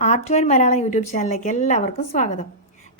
Art and Malayalam YouTube ചാനലിലേക്ക് എല്ലാവർക്കും സ്വാഗതം.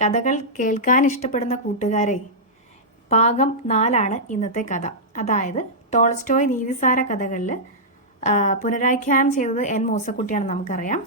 കഥകൾ കേൾക്കാൻ ഇഷ്ടപ്പെടുന്ന കൂട്ടുകാരെ, ഭാഗം 4 ഇന്നത്തെ കഥ. അതായത് ടോൾസ്റ്റോയ് നീതിസാര കഥകളിൽ പുനരാഖ്യാനം ചെയ്തത് എൻ മൂസക്കുട്ടിയാണ്, നമുക്കറിയാം.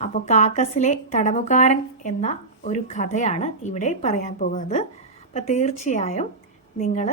അപ്പോൾ കാക്കസിലെ തടവുകാരൻ എന്ന ഒരു കഥയാണ് ഇവിടെ പറയാൻ പോകുന്നത്. അപ്പോൾ തീർച്ചയായും നിങ്ങൾ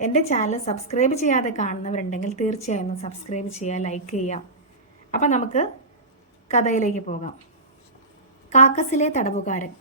എൻ്റെ ചാനൽ സബ്സ്ക്രൈബ് ചെയ്യാതെ കാണുന്നവരുണ്ടെങ്കിൽ തീർച്ചയായും സബ്സ്ക്രൈബ് ചെയ്യുക, ലൈക്ക് ചെയ്യുക. അപ്പം നമുക്ക് കഥയിലേക്ക് പോകാം. കാക്കസിലെ തടവുകാരൻ.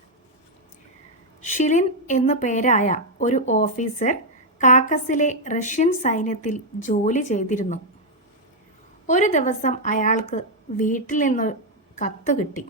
ഷിലിൻ എന്നു പേരായ ഒരു ഓഫീസർ കാക്കസിലെ റഷ്യൻ സൈന്യത്തിൽ ജോലി ചെയ്തിരുന്നു. ഒരു ദിവസം അയാൾക്ക് വീട്ടിൽ നിന്ന് കത്ത് കിട്ടി.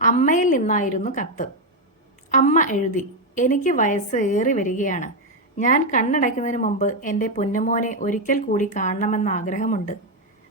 അമ്മയിൽ നിന്നായിരുന്നു കത്ത്. അമ്മ എഴുതി: എനിക്ക് വയസ്സ് ഏറി വരികയാണ്. ഞാൻ കണ്ണടയ്ക്കുന്നതിന് മുമ്പ് എൻ്റെ പൊന്നുമോനെ ഒരിക്കൽ കൂടി കാണണമെന്ന ആഗ്രഹമുണ്ട്.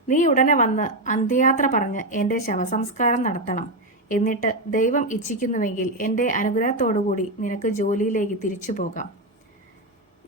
നീ ഉടനെ വന്ന് അന്ത്യയാത്ര പറഞ്ഞ് എൻ്റെ ശവസംസ്കാരം നടത്തണം. എന്നിട്ട് ദൈവം ഇച്ഛിക്കുന്നുവെങ്കിൽ എൻ്റെ അനുഗ്രഹത്തോടുകൂടി നിനക്ക് ജോലിയിലേക്ക് തിരിച്ചു പോകാം.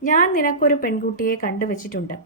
ഞാൻ നിനക്കൊരു പെൺകുട്ടിയെ കണ്ടുവച്ചിട്ടുണ്ട്.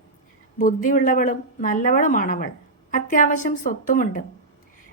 ബുദ്ധിയുള്ളവളും നല്ലവളുമാണവൾ. അത്യാവശ്യം സ്വത്തുമുണ്ട്.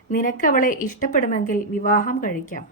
നിനക്കവളെ ഇഷ്ടപ്പെടുമെങ്കിൽ വിവാഹം കഴിക്കാം.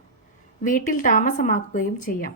വീട്ടിൽ താമസമാക്കുകയും ചെയ്യാം.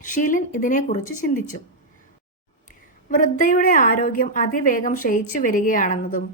ഷീലിൻ ഇതിനെക്കുറിച്ച് ചിന്തിച്ചു. വൃദ്ധയുടെ ആരോഗ്യം അതിവേഗം ക്ഷയിച്ചു വരികയാണെന്നതും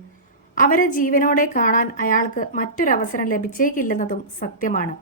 അവരെ ജീവനോടെ കാണാൻ അയാൾക്ക് മറ്റൊരവസരം ലഭിച്ചേക്കില്ലെന്നതും സത്യമാണ്.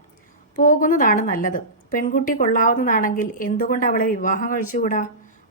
പോകുന്നതാണ് നല്ലത്. പെൺകുട്ടി കൊള്ളാവുന്നതാണെങ്കിൽ എന്തുകൊണ്ട് അവളെ വിവാഹം കഴിച്ചുകൂടാ?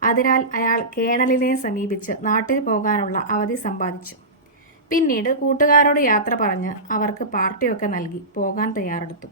അതിനാൽ അയാൾ കേണലിനെ സമീപിച്ച് നാട്ടിൽ പോകാനുള്ള അവധി സമ്പാദിച്ചു. പിന്നീട് കൂട്ടുകാരോട് യാത്ര പറഞ്ഞ് അവർക്ക് പാർട്ടിയൊക്കെ നൽകി പോകാൻ തയ്യാറെടുത്തു.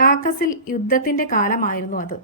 കാക്കസിൽ യുദ്ധത്തിന്റെ കാലമായിരുന്നു അത്.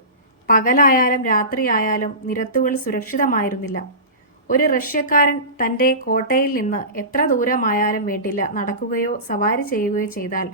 പകലായാലും രാത്രിയായാലും നിരത്തുകൾ സുരക്ഷിതമായിരുന്നില്ല. ഒരു റഷ്യക്കാരൻ തന്റെ കോട്ടയിൽ നിന്ന് എത്ര ദൂരമായാലും വേണ്ടില്ല നടക്കുകയോ സവാരി ചെയ്യുകയോ ചെയ്താൽ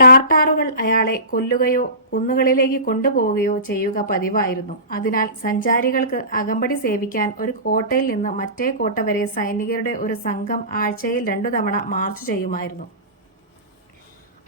ടാർട്ടാറുകൾ അയാളെ കൊല്ലുകയോ കുന്നുകളിലേക്ക് കൊണ്ടുപോവുകയോ ചെയ്യുക പതിവായിരുന്നു. അതിനാൽ സഞ്ചാരികൾക്ക് അകമ്പടി സേവിക്കാൻ ഒരു കോട്ടയിൽ നിന്ന് മറ്റേ കോട്ട വരെ സൈനികരുടെ ഒരു സംഘം ആഴ്ചയിൽ 2 തവണ മാർച്ച് ചെയ്യുമായിരുന്നു.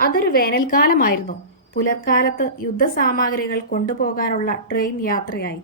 അതൊരു വേനൽക്കാലമായിരുന്നു. പുലർക്കാലത്ത് യുദ്ധസാമഗ്രികൾ കൊണ്ടുപോകാനുള്ള ട്രെയിൻ യാത്രയായി.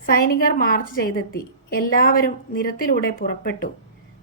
സൈനികർ മാർച്ച് ചെയ്തെത്തി. എല്ലാവരും നിരത്തിലൂടെ പുറപ്പെട്ടു.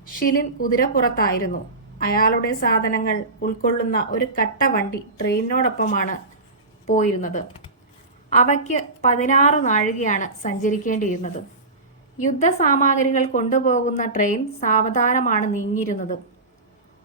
ഷിലിൻ കുതിരപ്പുറത്തായിരുന്നു. അയാളുടെ സാധനങ്ങൾ ഉൾക്കൊള്ളുന്ന ഒരു കട്ട വണ്ടി ട്രെയിനിനോടൊപ്പമാണ് പോയിരുന്നത്. അവയ്ക്ക് 16 നാഴികയാണ് സഞ്ചരിക്കേണ്ടിയിരുന്നത്. യുദ്ധസാമഗ്രികൾ കൊണ്ടുപോകുന്ന ട്രെയിൻ സാവധാനമാണ് നീങ്ങിയിരുന്നത്.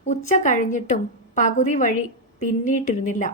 ഉച്ച കഴിഞ്ഞിട്ടും പകുതി വഴി പിന്നിട്ടിരുന്നില്ല.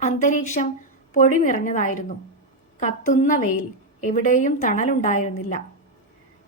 അന്തരീക്ഷം പൊടി നിറഞ്ഞതായിരുന്നു. കത്തുന്ന വെയിൽ. എവിടെയും തണലുണ്ടായിരുന്നില്ല.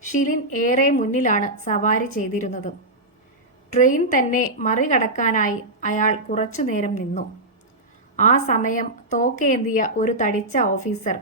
ഷിലിൻ ഏറെ മുന്നിലാണ് സവാരി ചെയ്തിരുന്നത്. ട്രെയിൻ തന്നെ മറികടക്കാനായി അയാൾ കുറച്ചുനേരം നിന്നു. ആ സമയം തോക്കേന്തിയ ഒരു തടിച്ച ഓഫീസർ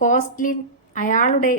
കോസ്റ്റ്ലിൻ അയാളുടെ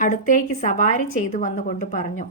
അടുത്തേക്ക് സവാരി ചെയ്തു വന്നുകൊണ്ട് പറഞ്ഞു: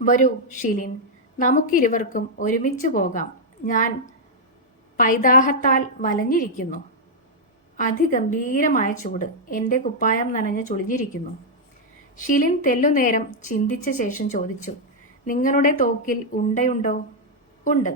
വരൂ ഷിലിൻ, നമുക്കിരുവർക്കും ഒരുമിച്ച് പോകാം. ഞാൻ പൈതാഹത്താൽ വലഞ്ഞിരിക്കുന്നു. അതിഗംഭീരമായ ചൂട്. എൻ്റെ കുപ്പായം നനഞ്ഞ് ചുളിഞ്ഞിരിക്കുന്നു. ഷിലിൻ തെല്ലുനേരം ചിന്തിച്ച ശേഷം ചോദിച്ചു: നിങ്ങളുടെ തോക്കിൽ ഉണ്ടയുണ്ടോ? ഉണ്ട്.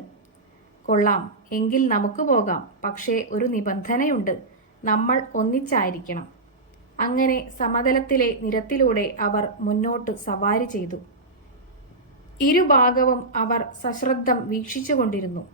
കൊള്ളാം. എങ്കിൽ നമുക്ക് പോകാം. പക്ഷേ ഒരു നിബന്ധനയുണ്ട്. നമ്മൾ ഒന്നിച്ചായിരിക്കണം. അങ്ങനെ സമതലത്തിലെ നിരത്തിലൂടെ അവർ മുന്നോട്ട് സവാരി ചെയ്തു. ഇരുഭാഗവും അവർ സശ്രദ്ധം വീക്ഷിച്ചുകൊണ്ടിരുന്നു.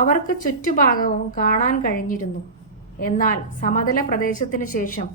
അവർക്ക് ചുറ്റുഭാഗവും കാണാൻ കഴിഞ്ഞിരുന്നു. എന്നാൽ സമതല പ്രദേശത്തിനു ശേഷം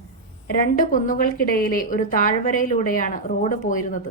2 കുന്നുകൾക്കിടയിലെ ഒരു താഴ്വരയിലൂടെയാണ് റോഡ് പോയിരുന്നത്.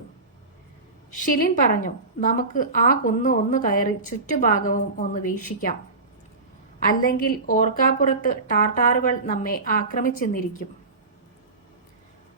ഷിലിൻ പറഞ്ഞു: നമുക്ക് ആ കുന്ന് ഒന്ന് കയറി ചുറ്റുഭാഗവും ഒന്ന് വീക്ഷിക്കാം. അല്ലെങ്കിൽ ഓർക്കാപ്പുറത്ത് ടാർട്ടാറുകൾ നമ്മെ ആക്രമിച്ചെന്നിരിക്കും.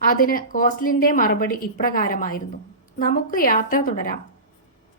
അതിന് കോസ്ലിന്റെ മറുപടി ഇപ്രകാരമായിരുന്നു: നമുക്ക് യാത്ര തുടരാം.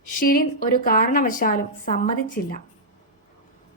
ഷിലിൻ ഒരു കാരണവശാലും സമ്മതിച്ചില്ല.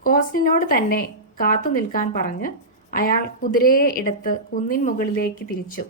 കോസ്ലിനോട് തന്നെ കാത്തു നിൽക്കാൻ പറഞ്ഞ് അയാൾ കുതിരയെ എടുത്ത് കുന്നിൻ മുകളിലേക്ക് തിരിച്ചു.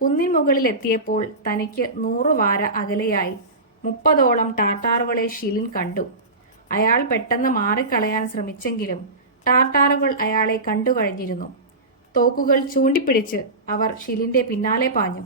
കുന്നിൻ മുകളിലെത്തിയപ്പോൾ തനിക്ക് 100 വാര അകലെയായി 30ഓളം ടാർട്ടാറുകളെ ഷിലിൻ കണ്ടു. അയാൾ പെട്ടെന്ന് മാറിക്കളയാൻ ശ്രമിച്ചെങ്കിലും ടാർട്ടാറുകൾ അയാളെ കണ്ടുകഴിഞ്ഞിരുന്നു. തോക്കുകൾ ചൂണ്ടിപ്പിടിച്ച് അവർ ഷിലിന്റെ പിന്നാലെ പാഞ്ഞു.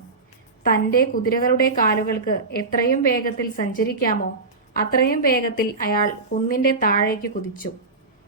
തന്റെ കുതിരകളുടെ കാലുകൾക്ക് എത്രയും വേഗത്തിൽ സഞ്ചരിക്കാമോ അത്രയും വേഗത്തിൽ അയാൾ കുന്നിന്റെ താഴേക്ക് കുതിച്ചു.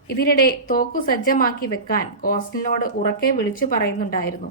ഇതിനിടെ തോക്കു സജ്ജമാക്കി വെക്കാൻ കോസ്ലിനോട് ഉറക്കെ വിളിച്ചു പറയുന്നുണ്ടായിരുന്നു.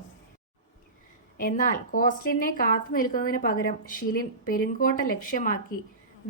എന്നാൽ കോസ്ലിനെ കാത്തു നിൽക്കുന്നതിന് പകരം ഷിലിൻ പെരുങ്കോട്ട ലക്ഷ്യമാക്കി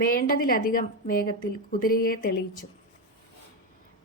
വേണ്ടതിലധികം വേഗത്തിൽ കുതിരയെ തെളിയിച്ചു.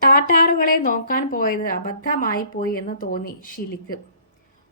ടാറ്റാറുകളെ നോക്കാൻ പോയത് അബദ്ധമായി പോയി എന്ന് തോന്നി ഷിലിക്ക്.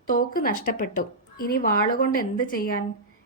തോക്ക് നഷ്ടപ്പെട്ടു. ഇനി വാളുകൊണ്ട് എന്ത് ചെയ്യാൻ?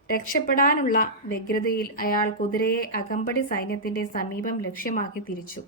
രക്ഷപ്പെടാനുള്ള വ്യഗ്രതയിൽ അയാൾ കുതിരയെ അകമ്പടി സൈന്യത്തിന്റെ സമീപം ലക്ഷ്യമാക്കി തിരിച്ചു.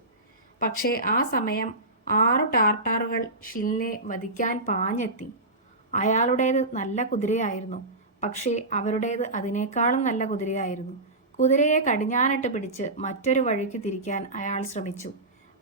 പക്ഷേ ആ സമയം 6 ടാർട്ടാറുകൾ ഷിലിനെ വധിക്കാൻ പാഞ്ഞെത്തി. അയാളുടേത് നല്ല കുതിരയായിരുന്നു, പക്ഷേ അവരുടേത് അതിനേക്കാളും നല്ല കുതിരയായിരുന്നു. കുതിരയെ കടിഞ്ഞാനിട്ട് പിടിച്ച് മറ്റൊരു വഴിക്ക് തിരിക്കാൻ അയാൾ ശ്രമിച്ചു.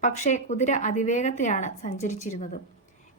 പക്ഷേ കുതിര അതിവേഗത്തിലാണ് സഞ്ചരിച്ചിരുന്നത്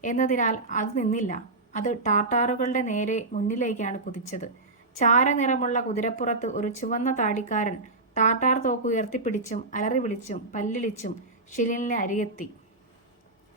എന്നതിനാൽ അത് നിന്നില്ല. അത് ടാർട്ടാറുകളുടെ നേരെ മുന്നിലേക്കാണ് കുതിച്ചത്. ചാരനിറമുള്ള കുതിരപ്പുറത്ത് ഒരു ചുവന്ന താടിക്കാരൻ ടാർട്ടാർ തോക്ക് ഉയർത്തിപ്പിടിച്ചും അലറി വിളിച്ചും പല്ലിളിച്ചും ഷിലിനെ അരികെത്തി.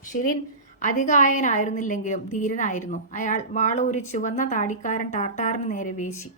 ഷിലിൻ അതികായനായിരുന്നില്ലെങ്കിലും ധീരനായിരുന്നു. അയാൾ വാളൂരി ചുവന്ന താടിക്കാരൻ ടാർട്ടാറിന് നേരെ വീശി.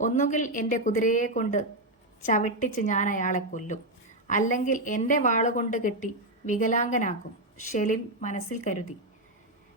ഒന്നുകിൽ എൻ്റെ കുതിരയെ കൊണ്ട് ചവിട്ടിച്ച് ഞാൻ അയാളെ കൊല്ലും, അല്ലെങ്കിൽ എൻ്റെ വാളുകൊണ്ട് കെട്ടി വികലാംഗനാക്കും, ഷിലിൻ മനസ്സിൽ കരുതി.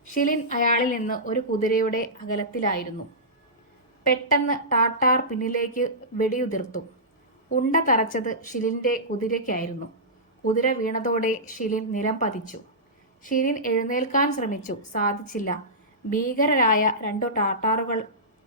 ഷിലിൻ അയാളിൽ നിന്ന് ഒരു കുതിരയുടെ അകലത്തിലായിരുന്നു. പെട്ടെന്ന് ടാർട്ടാർ പിന്നിലേക്ക് വെടിയുതിർത്തു. ഉണ്ട തറച്ചത് ഷിലിന്റെ കുതിരയ്ക്കായിരുന്നു. കുതിര വീണതോടെ ഷിലിൻ നിലം പതിച്ചു. ഷിലിൻ എഴുന്നേൽക്കാൻ ശ്രമിച്ചു, സാധിച്ചില്ല. ഭീകരരായ 2 ടാർട്ടാറുകൾ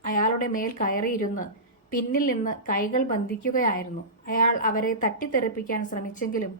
അയാളുടെ മേൽ കയറിയിരുന്ന് പിന്നിൽ നിന്ന് കൈകൾ ബന്ധിക്കുകയായിരുന്നു. അയാൾ അവരെ തട്ടിത്തെറിപ്പിക്കാൻ ശ്രമിച്ചെങ്കിലും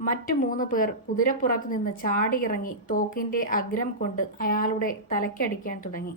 മറ്റു 3 പേർ കുതിരപ്പുറത്തു നിന്ന് ചാടിയിറങ്ങി തോക്കിന്റെ അഗ്രം കൊണ്ട് അയാളുടെ തലയ്ക്കടിക്കാൻ തുടങ്ങി.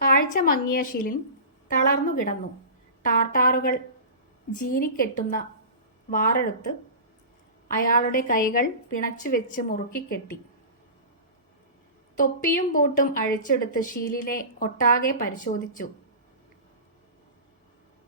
കാഴ്ച മങ്ങിയ ഷിലിൻ തളർന്നു കിടന്നു. ടാർട്ടാറുകൾ ജീനിക്കെട്ടുന്ന വാറെടുത്ത് അയാളുടെ കൈകൾ പിണച്ചുവെച്ച് മുറുക്കിക്കെട്ടി. തൊപ്പിയും ബൂട്ടും അഴിച്ചെടുത്ത് ഷിലിനെ ഒട്ടാകെ പരിശോധിച്ചു.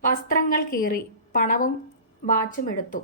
വസ്ത്രങ്ങൾ കീറി പണവും വാച്ചും എടുത്തു.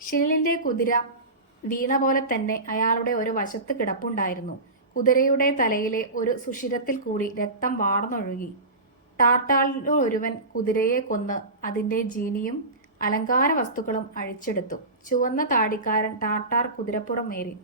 ഷിലിന്റെ കുതിര വീണ പോലെ തന്നെ അയാളുടെ ഒരു വശത്ത് കിടപ്പുണ്ടായിരുന്നു. കുതിരയുടെ തലയിലെ ഒരു സുഷിരത്തിൽ കൂടി രക്തം വാർന്നൊഴുകി. ടാർട്ടാറിൽ ഒരുവൻ കുതിരയെ കൊന്ന് അതിന്റെ ജീനിയും അലങ്കാര വസ്തുക്കളും അഴിച്ചെടുത്തു. ചുവന്ന താടിക്കാരൻ ടാർട്ടാർ കുതിരപ്പുറമേറി.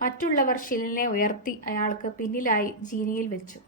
മറ്റുള്ളവർ ഷിലിനെ ഉയർത്തി അയാൾക്ക് പിന്നിലായി ജീനിയിൽ വെച്ചു.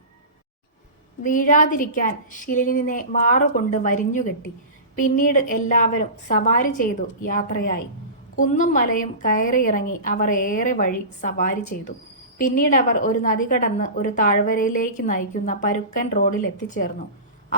വീഴാതിരിക്കാൻ ഷിലിനെ വാറുകൊണ്ട് വരിഞ്ഞുകെട്ടി. പിന്നീട് എല്ലാവരും സവാരി ചെയ്തു യാത്രയായി. കുന്നും മലയും കയറിയിറങ്ങി അവർ ഏറെ വഴി സവാരി ചെയ്തു. പിന്നീട് അവർ ഒരു നദി കടന്ന് ഒരു താഴ്വരയിലേക്ക് നയിക്കുന്ന പരുക്കൻ റോഡിൽ എത്തിച്ചേർന്നു.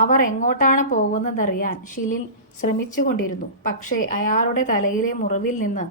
അവർ എങ്ങോട്ടാണ് പോകുന്നതറിയാൻ ഷിലിൻ ശ്രമിച്ചുകൊണ്ടിരുന്നു. പക്ഷേ അയാളുടെ തലയിലെ മുറിവിൽ നിന്ന്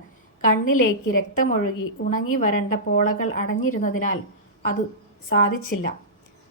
കണ്ണിലേക്ക് രക്തമൊഴുകി ഉണങ്ങി വരണ്ട പോളകൾ അടഞ്ഞിരുന്നതിനാൽ അത് സാധിച്ചില്ല.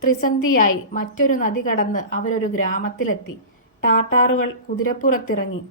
ത്രിസന്ധിയായി മറ്റൊരു നദി കടന്ന് അവരൊരു ഗ്രാമത്തിലെത്തി. ടാർട്ടാറുകൾ കുതിരപ്പുറത്തിറങ്ങി.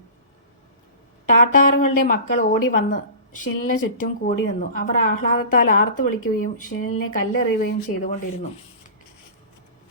ടാർട്ടാറുകളുടെ മക്കൾ ഓടി വന്ന് ഷിലിന് ചുറ്റും കൂടി നിന്നു. അവർ ആഹ്ലാദത്താൽ ആർത്തു വിളിക്കുകയും ഷിലിനെ കല്ലെറിയുകയും ചെയ്തുകൊണ്ടിരുന്നു.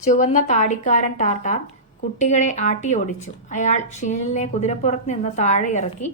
ചുവന്ന താടിക്കാരൻ ടാർട്ടാർ കുട്ടികളെ ആട്ടിയോടിച്ചു. അയാൾ ഷിലിനെ കുതിരപ്പുറത്ത് നിന്ന് താഴെ ഇറക്കി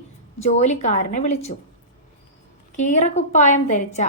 ജോലിക്കാരനെ വിളിച്ചു. കീറക്കുപ്പായം ധരിച്ച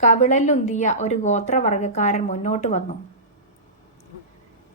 കവിളല്ലുന്തിയ ഒരു ഗോത്രവർഗക്കാരൻ മുന്നോട്ട് വന്നു.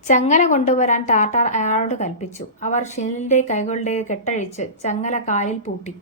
ചങ്ങല കൊണ്ടുവരാൻ ടാർട്ടാർ അയാളോട് കൽപ്പിച്ചു. അവർ ഷിലിന്റെ കൈകളുടെ കെട്ടഴിച്ച് ചങ്ങല കാലിൽ പൂട്ടി.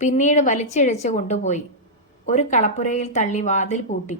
പിന്നീട് വലിച്ചിഴച്ച് കൊണ്ടുപോയി ഒരു കളപ്പുരയിൽ തള്ളി വാതിൽ പൂട്ടി.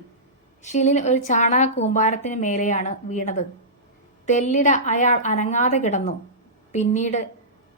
ഷിലിൻ ഒരു ചാണക കൂമ്പാരത്തിന് മേലെയാണ് വീണത്. തെല്ലിട അയാൾ അനങ്ങാതെ കിടന്നു. പിന്നീട്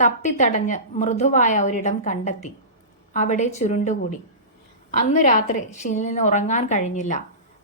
തപ്പിത്തടഞ്ഞ് മൃദുവായ ഒരിടം കണ്ടെത്തി. അവിടെ ചുരുണ്ടുകൂടി. അന്നു രാത്രി ഷിലിന് ഉറങ്ങാൻ കഴിഞ്ഞില്ല.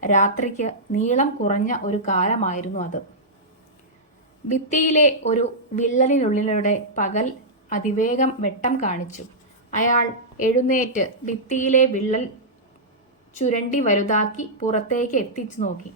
രാത്രിക്ക് നീളം കുറഞ്ഞ ഒരു കാലമായിരുന്നു അത്. ഭിത്തിയിലെ ഒരു വിള്ളലിനുള്ളിലൂടെ പകൽ അതിവേഗം വെട്ടം കാണിച്ചു. അയാൾ എഴുന്നേറ്റ് ഭിത്തിയിലെ വിള്ളൽ ചുരണ്ടി വലുതാക്കി പുറത്തേക്ക് എത്തിച്ചു നോക്കി.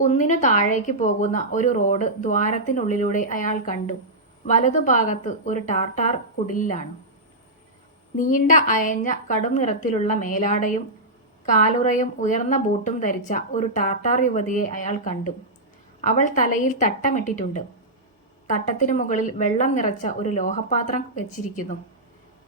കുന്നിനു താഴേക്ക് പോകുന്ന ഒരു റോഡ് ദ്വാരത്തിനുള്ളിലൂടെ അയാൾ കണ്ടു. വലതുഭാഗത്ത് ഒരു ടാർട്ടാർ കുടിലാണ്. നീണ്ട അയഞ്ഞ കടും നിറത്തിലുള്ള മേലാടയും കാലുറയും ഉയർന്ന ബൂട്ടും ധരിച്ച ഒരു ടാർട്ടാർ യുവതിയെ അയാൾ കണ്ടു. അവൾ തലയിൽ തട്ടമിട്ടിട്ടുണ്ട്. തട്ടത്തിനു മുകളിൽ വെള്ളം നിറച്ച ഒരു ലോഹപാത്രം വെച്ചിരിക്കുന്നു.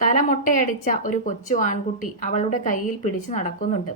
തലമൊട്ടയടിച്ച ഒരു കൊച്ചു ആൺകുട്ടി അവളുടെ കയ്യിൽ പിടിച്ചു നടക്കുന്നുണ്ട്.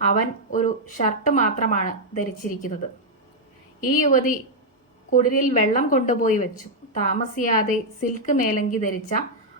അവൻ ഒരു ഷർട്ട് മാത്രമാണ് ധരിച്ചിരിക്കുന്നത്. ഈ യുവതി കുടിലിൽ വെള്ളം കൊണ്ടുപോയി വെച്ചു. താമസിയാതെ സിൽക്ക് മേലങ്കി ധരിച്ച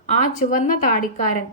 ആ ചുവന്ന താടിക്കാരൻ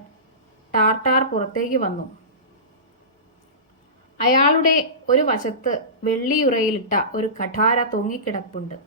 ടാർട്ടാർ പുറത്തേക്ക് വന്നു. അയാളുടെ ഒരു വശത്ത് വെള്ളിയുറയിലിട്ട ഒരു കഠാര തൂങ്ങിക്കിടപ്പുണ്ട്.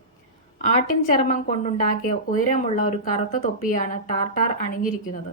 ആട്ടിൻ ചർമ്മം കൊണ്ടുണ്ടാക്കിയ ഉയരമുള്ള ഒരു കറുത്ത തൊപ്പിയാണ് ടാർട്ടാർ അണിഞ്ഞിരിക്കുന്നത്.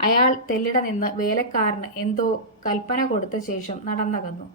അയാൾ തെല്ലിട നിന്ന് വേലക്കാരന് എന്തോ കൽപ്പന കൊടുത്ത ശേഷം നടന്നകന്നു.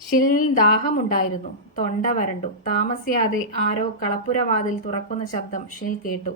ഷിനിൽ ദാഹമുണ്ടായിരുന്നു. തൊണ്ട വരണ്ടു. താമസിയാതെ ആരോ കളപ്പുരവാതിൽ തുറക്കുന്ന ശബ്ദം ഷിനിൽ കേട്ടു.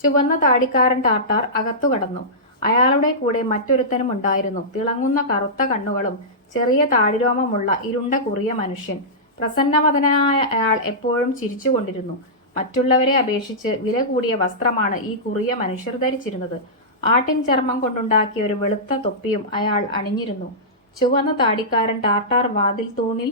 ചുവന്ന താടിക്കാരൻ ടാർട്ടാർ അകത്തു കടന്നു. അയാളുടെ കൂടെ മറ്റൊരുത്തനും ഉണ്ടായിരുന്നു. തിളങ്ങുന്ന കറുത്ത കണ്ണുകളും ചെറിയ താടിരോമമുള്ള ഇരുണ്ട കുറിയ മനുഷ്യൻ. പ്രസന്നവദനായ അയാൾ എപ്പോഴും ചിരിച്ചുകൊണ്ടിരുന്നു. മറ്റുള്ളവരെ അപേക്ഷിച്ച് വില കൂടിയ വസ്ത്രമാണ് ഈ കുറിയ മനുഷ്യർ ധരിച്ചിരുന്നത്. ആട്ടിൻ ചർമ്മം കൊണ്ടുണ്ടാക്കിയ ഒരു വെളുത്ത തൊപ്പിയും അയാൾ അണിഞ്ഞിരുന്നു. ചുവന്ന താടിക്കാരൻ ടാർട്ടാർ വാതിൽ തൂണിൽ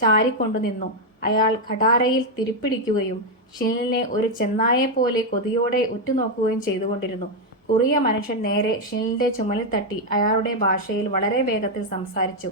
ചാരിക്കൊണ്ടു നിന്നു. അയാൾ ഖടാരയിൽ തിരിപ്പിടിക്കുകയും ഷിനിലിനെ ഒരു ചെന്നായെപ്പോലെ കൊതിയോടെ ഉറ്റുനോക്കുകയും ചെയ്തുകൊണ്ടിരുന്നു. കുറിയ മനുഷ്യൻ നേരെ ഷിനിലിന്റെ ചുമലിൽ തട്ടി അയാളുടെ ഭാഷയിൽ വളരെ വേഗത്തിൽ സംസാരിച്ചു.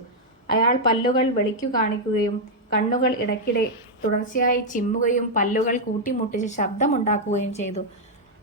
അയാൾ പല്ലുകൾ വെളിക്കു കാണിക്കുകയും കണ്ണുകൾ ഇടയ്ക്കിടെ തുടർച്ചയായി ചിമ്മുകയും പല്ലുകൾ കൂട്ടിമുട്ടിച്ച് ശബ്ദമുണ്ടാക്കുകയും ചെയ്തു.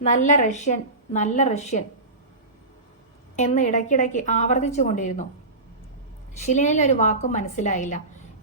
നല്ല റഷ്യൻ, നല്ല റഷ്യൻ എന്ന് ഇടയ്ക്കിടയ്ക്ക് ആവർത്തിച്ചുകൊണ്ടിരുന്നു. ഷിനിലിന് ഒരു വാക്കും മനസ്സിലായില്ല.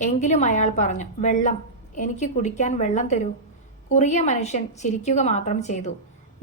എങ്കിലും അയാൾ പറഞ്ഞു, വെള്ളം, എനിക്ക് കുടിക്കാൻ വെള്ളം തരൂ. കുറിയ മനുഷ്യൻ ചിരിക്കുക മാത്രം ചെയ്തു.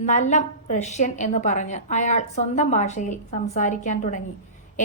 നല്ല റഷ്യൻ എന്ന് പറഞ്ഞ് അയാൾ സ്വന്തം ഭാഷയിൽ സംസാരിക്കാൻ തുടങ്ങി.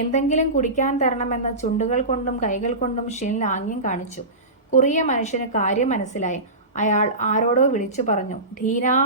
എന്തെങ്കിലും കുടിക്കാൻ തരണമെന്ന് ചുണ്ടുകൾ കൊണ്ടും കൈകൾ കൊണ്ടും ഷിനിൽ ആംഗ്യം കാണിച്ചു. കുറിയ മനുഷ്യന് കാര്യം മനസ്സിലായി. അയാൾ ആരോടോ വിളിച്ചു പറഞ്ഞു, ധീനാ.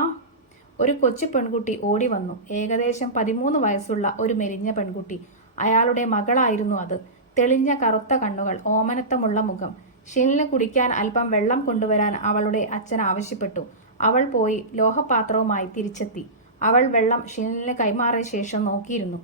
ഒരു കൊച്ചു പെൺകുട്ടി ഓടി വന്നു. ഏകദേശം 13 വയസ്സുള്ള ഒരു മെലിഞ്ഞ പെൺകുട്ടി. അയാളുടെ മകളായിരുന്നു അത്. തെളിഞ്ഞ കറുത്ത കണ്ണുകൾ, ഓമനത്തമുള്ള മുഖം. ഷിനിലിന് കുടിക്കാൻ അല്പം വെള്ളം കൊണ്ടുവരാൻ അവളുടെ അച്ഛൻ ആവശ്യപ്പെട്ടു. അവൾ പോയി ലോഹപാത്രവുമായി തിരിച്ചെത്തി. അവൾ വെള്ളം ഷിനിലിന് കൈമാറിയ ശേഷം നോക്കിയിരുന്നു.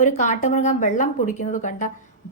ഒരു കാട്ടുമൃഗം വെള്ളം കുടിക്കുന്നത് കണ്ട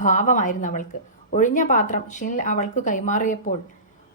ഭാവമായിരുന്നു അവൾക്ക്. ഒഴിഞ്ഞ പാത്രം ഷിനിൽ അവൾക്ക് കൈമാറിയപ്പോൾ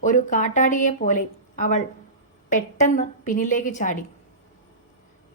ഒരു കാട്ടാടിയെ പോലെ അവൾ പെട്ടെന്ന് പിന്നിലേക്ക് ചാടി.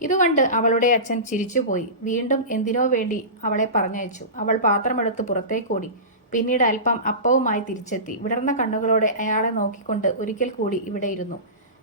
ഇതുകണ്ട് അവളുടെ അച്ഛൻ ചിരിച്ചുപോയി. വീണ്ടും എന്തിനോ വേണ്ടി അവളെ പറഞ്ഞയച്ചു. അവൾ പാത്രമെടുത്ത് പുറത്തേക്കോടി. പിന്നീട് അല്പം അപ്പവുമായി തിരിച്ചെത്തി. വിടർന്ന കണ്ണുകളോടെ അയാളെ നോക്കിക്കൊണ്ട് ഒരിക്കൽ കൂടി ഇവിടെ ഇരുന്നു.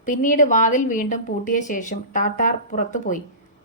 പിന്നീട് വാതിൽ വീണ്ടും പൂട്ടിയ ശേഷം ടാർട്ടാർ പുറത്തുപോയി.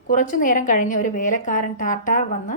കുറച്ചു നേരം കഴിഞ്ഞ് ഒരു വേലക്കാരൻ ടാർട്ടാർ വന്ന്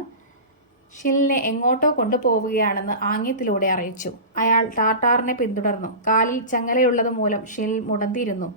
ഷിനിലിനെ എങ്ങോട്ടോ കൊണ്ടുപോവുകയാണെന്ന് ആംഗ്യത്തിലൂടെ അറിയിച്ചു. അയാൾ ടാർട്ടാറിനെ പിന്തുടർന്നു. കാലിൽ ചങ്ങലയുള്ളത് മൂലം ഷിനിൽ മുടന്തിയിരുന്നു.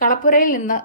കളപ്പുരയിൽ നിന്ന്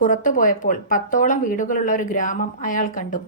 പുറത്തു പോയപ്പോൾ 10ഓളം വീടുകളുള്ള ഒരു ഗ്രാമം അയാൾ കണ്ടു.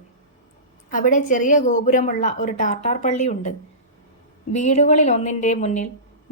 അവിടെ ചെറിയ ഗോപുരമുള്ള ഒരു ടാർട്ടാർ പള്ളിയുണ്ട്. വീടുകളിലൊന്നിന്റെ മുന്നിൽ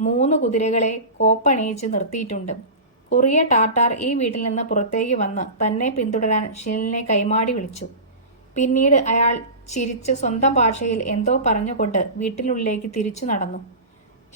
3 കുതിരകളെ കോപ്പണിയിച്ച് നിർത്തിയിട്ടുണ്ട്. കുറിയ ടാർട്ടാർ ഈ വീട്ടിൽ നിന്ന് പുറത്തേക്ക് വന്ന് തന്നെ പിന്തുടരാൻ ഷിനിലിനെ കൈമാടി വിളിച്ചു. പിന്നീട് അയാൾ ചിരിച്ച് സ്വന്തം ഭാഷയിൽ എന്തോ പറഞ്ഞുകൊണ്ട് വീട്ടിനുള്ളിലേക്ക് തിരിച്ചു നടന്നു.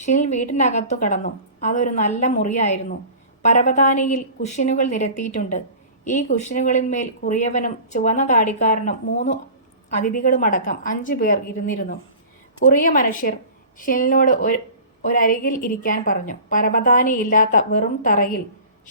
ഷിനിൽ വീട്ടിനകത്തു കടന്നു. അതൊരു നല്ല മുറിയായിരുന്നു. പരവതാനിയിൽ കുഷ്യനുകൾ നിരത്തിയിട്ടുണ്ട്. ഈ കുഷ്യനുകളിന്മേൽ കുറിയവനും ചുവന്ന താടിക്കാരനും 3 അതിഥികളുമടക്കം 5 പേർ ഇരുന്നിരുന്നു. കുറിയ മനുഷ്യർ ഷിനിലിനോട് ഒരരികിൽ ഇരിക്കാൻ പറഞ്ഞു. പരവതാനിയില്ലാത്ത വെറും തറയിൽ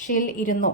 ഷിനിൽ ഇരുന്നു.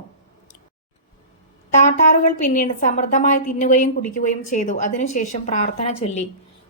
ടാർട്ടാറുകൾ പിന്നീട് സമൃദ്ധമായി തിന്നുകയും കുടിക്കുകയും ചെയ്തു. അതിനുശേഷം പ്രാർത്ഥന ചൊല്ലി.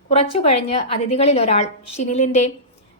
കുറച്ചു കഴിഞ്ഞ് അതിഥികളിലൊരാൾ ഷിനിലിന്റെ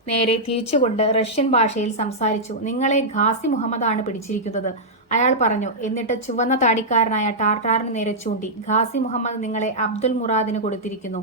നേരെ തിരിച്ചുകൊണ്ട് റഷ്യൻ ഭാഷയിൽ സംസാരിച്ചു. നിങ്ങളെ ഖാസി മുഹമ്മദാണ് പിടിച്ചിരിക്കുന്നത്, അയാൾ പറഞ്ഞു. എന്നിട്ട് ചുവന്ന താടിക്കാരനായ ടാർട്ടാറിന് നേരെ ചൂണ്ടി. ഖാസി മുഹമ്മദ് നിങ്ങളെ അബ്ദുൽ മുറാദിന് കൊടുത്തിരിക്കുന്നു.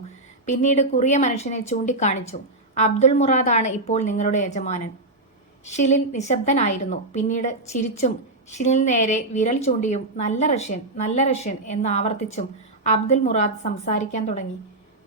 പിന്നീട് കുറിയ മനുഷ്യനെ ചൂണ്ടിക്കാണിച്ചു. അബ്ദുൽ മുറാദാണ് ഇപ്പോൾ നിങ്ങളുടെ യജമാനൻ. ഷിനിൽ നിശബ്ദനായിരുന്നു. പിന്നീട് ചിരിച്ചും ഷിനിൽ നേരെ വിരൽ ചൂണ്ടിയും നല്ല റഷ്യൻ, നല്ല റഷ്യൻ എന്ന് ആവർത്തിച്ചും അബ്ദുൽ മുറാദ് സംസാരിക്കാൻ തുടങ്ങി.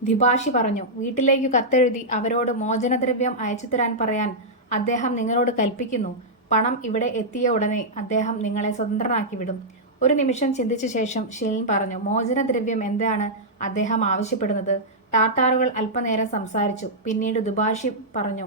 ദ്വിഭാഷി പറഞ്ഞു, വീട്ടിലേക്ക് കത്തെഴുതി അവരോട് മോചനദ്രവ്യം അയച്ചു തരാൻ പറയാൻ അദ്ദേഹം നിങ്ങളോട് കൽപ്പിക്കുന്നു. പണം ഇവിടെ എത്തിയ ഉടനെ അദ്ദേഹം നിങ്ങളെ സ്വതന്ത്രനാക്കി വിടും. ഒരു നിമിഷം ചിന്തിച്ച ശേഷം ഷിനിൽ പറഞ്ഞു, മോചനദ്രവ്യം എന്താണ് അദ്ദേഹം ആവശ്യപ്പെടുന്നത്? ടാർട്ടാറുകൾ അല്പനേരം സംസാരിച്ചു. പിന്നീട് ദ്വിഭാഷി പറഞ്ഞു,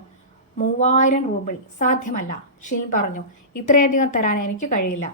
3000 റൂബിൾ. സാധ്യമല്ല, ഷിനിൽ പറഞ്ഞു. ഇത്രയധികം തരാൻ എനിക്ക് കഴിയില്ല.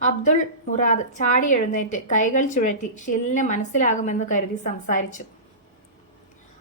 അബ്ദുൾ മുറാദ് ചാടി എഴുന്നേറ്റ് കൈകൾ ചുഴറ്റി ഷിനിലിന് മനസ്സിലാകുമെന്ന് കരുതി സംസാരിച്ചു.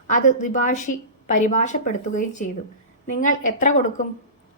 അത് ദ്വിഭാഷി പരിഭാഷപ്പെടുത്തുകയും ചെയ്തു. നിങ്ങൾ എത്ര കൊടുക്കും?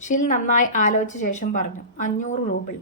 ഷിനിൽ നന്നായി ആലോചിച്ച ശേഷം പറഞ്ഞു, 500 റൂബിൾ.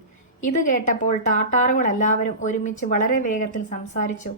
ഇത് കേട്ടപ്പോൾ ടാർട്ടാറുകൾ എല്ലാവരും ഒരുമിച്ച് വളരെ വേഗത്തിൽ സംസാരിച്ചു.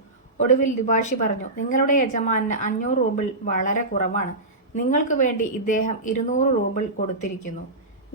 ഒടുവിൽ ദ്വിഭാഷി പറഞ്ഞു, നിങ്ങളുടെ യജമാനന് 500 റൂബിൾ വളരെ കുറവാണ്. നിങ്ങൾക്ക് വേണ്ടി ഇദ്ദേഹം 200 റൂബിൾ കൊടുത്തിരിക്കുന്നു.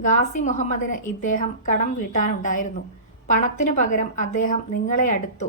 ഖാസി മുഹമ്മദിന് ഇദ്ദേഹം കടം വീട്ടാനുണ്ടായിരുന്നു. പണത്തിനു പകരം അദ്ദേഹം നിങ്ങളെ അടുത്തു.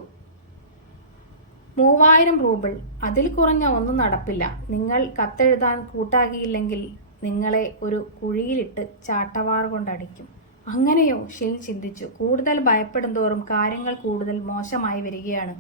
3000 റൂബിൾ. അതിൽ കുറഞ്ഞ ഒന്നും നടപ്പില്ല. നിങ്ങൾ കത്തെഴുതാൻ കൂട്ടാക്കിയില്ലെങ്കിൽ നിങ്ങളെ ഒരു കുഴിയിലിട്ട് ചാട്ടവാർ കൊണ്ടടിക്കും. അങ്ങനെയോ? ഷിൽ ചിന്തിച്ചു. കൂടുതൽ ഭയപ്പെടും തോറും കാര്യങ്ങൾ കൂടുതൽ മോശമായി വരികയാണ്.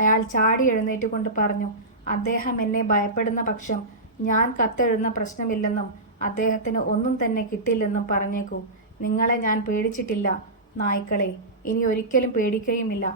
അയാൾ ചാടി എഴുന്നേറ്റുകൊണ്ട് പറഞ്ഞു, അദ്ദേഹം എന്നെ ഭയപ്പെടുന്ന പക്ഷം ഞാൻ കത്തെഴുതുന്ന പ്രശ്നമില്ലെന്നും അദ്ദേഹത്തിന് ഒന്നും തന്നെ കിട്ടില്ലെന്നും പറഞ്ഞേക്കൂ. നിങ്ങളെ ഞാൻ പേടിച്ചിട്ടില്ല നായ്ക്കളെ, ഇനി ഒരിക്കലും പേടിക്കുകയുമില്ല.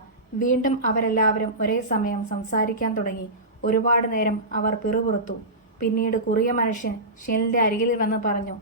വീണ്ടും അവരെല്ലാവരും ഒരേ സമയം സംസാരിക്കാൻ തുടങ്ങി. ഒരുപാട് നേരം അവർ പിറുപിറുത്തു. പിന്നീട് കുറിയ മനുഷ്യൻ ഷിലിന്റെ അരികിൽ വന്ന് പറഞ്ഞു,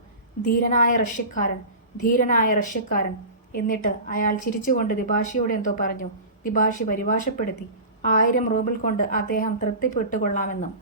ധീരനായ റഷ്യക്കാരൻ, ധീരനായ റഷ്യക്കാരൻ. എന്നിട്ട് അയാൾ ചിരിച്ചുകൊണ്ട് ദിബാഷിയോട് എന്തോ പറഞ്ഞു. ദിബാഷി പരിഭാഷപ്പെടുത്തി, 1000 റൂബിൾ കൊണ്ട് അദ്ദേഹം തൃപ്തിപ്പെട്ടുകൊള്ളാമെന്നും.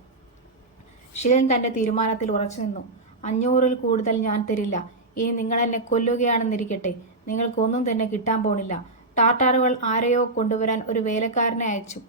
ഷിലിൻ തന്റെ തീരുമാനത്തിൽ ഉറച്ചു നിന്നു. 500-ൽ കൂടുതൽ ഞാൻ തരില്ല. ഇനി നിങ്ങൾ എന്നെ കൊല്ലുകയാണെന്നിരിക്കട്ടെ, നിങ്ങൾക്കൊന്നും തന്നെ കിട്ടാൻ പോണില്ല. ടാറ്റാറുകൾ ആരെയോ കൊണ്ടുവരാൻ ഒരു വേലക്കാരനെ അയച്ചു.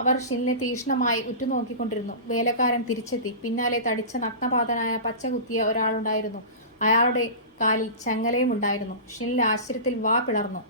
അവർ ഷിലിനെ തീക്ഷ്ണമായി ഉറ്റുനോക്കിക്കൊണ്ടിരുന്നു. വേലക്കാരൻ തിരിച്ചെത്തി. പിന്നാലെ തടിച്ച നഗ്നപാതനായ പച്ചകുത്തിയ ഒരാളുണ്ടായിരുന്നു. അയാളുടെ കാലിൽ ചങ്ങലയും ഉണ്ടായിരുന്നു. ഷിലിൻ ആശ്ചര്യത്തിൽ വാ പിളർന്നു.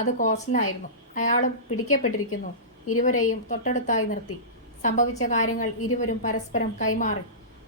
അത് കോസ്ലിനായിരുന്നു. അയാളും പിടിക്കപ്പെട്ടിരിക്കുന്നു. ഇരുവരെയും തൊട്ടടുത്തായി നിർത്തി. സംഭവിച്ച കാര്യങ്ങൾ ഇരുവരും പരസ്പരം കൈമാറി.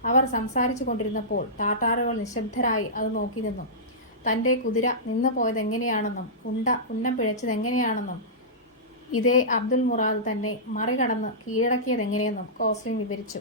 അവർ സംസാരിച്ചു കൊണ്ടിരുന്നപ്പോൾ ടാറ്റാറുകൾ നിശബ്ദരായി അത് നോക്കി നിന്നു. തന്റെ കുതിര നിന്നു പോയതെങ്ങനെയാണെന്നും ഉന്നം പിഴച്ചതെങ്ങനെയാണെന്നും ഇതേ അബ്ദുൽ മുറാദ് തന്നെ മറികടന്ന് കീഴടക്കിയതെങ്ങനെയെന്നും കോസ്ലിൻ വിവരിച്ചു.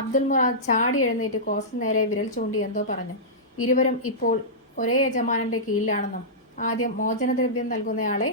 അബ്ദുൽ മുറാദ് ചാടി എഴുന്നേറ്റ് കോസ്ലിൻ നേരെ വിരൽ ചൂണ്ടി എന്തോ പറഞ്ഞു. ഇരുവരും ഇപ്പോൾ ഒരേ യജമാനന്റെ കീഴിലാണെന്നും ആദ്യം മോചനദ്രവ്യം നൽകുന്നയാളെ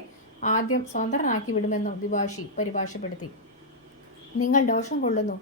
ആദ്യം സ്വതന്ത്രനാക്കി വിടുമെന്നും ദിബാഷി പരിഭാഷപ്പെടുത്തി. നിങ്ങൾ ദോഷം കൊള്ളുന്നു,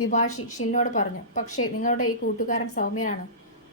ദിബാഷി ഷിലിനോട് പറഞ്ഞു. പക്ഷേ നിങ്ങളുടെ ഈ കൂട്ടുകാരൻ സൗമ്യനാണ്.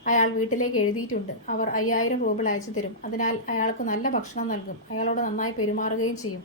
അയാൾ വീട്ടിലേക്ക് എഴുതിയിട്ടുണ്ട്. അവർ 5000 റൂബിൾ അയച്ചു തരും. അതിനാൽ അയാൾക്ക് നല്ല ഭക്ഷണം നൽകും. അയാളോട് നന്നായി പെരുമാറുകയും ചെയ്യും.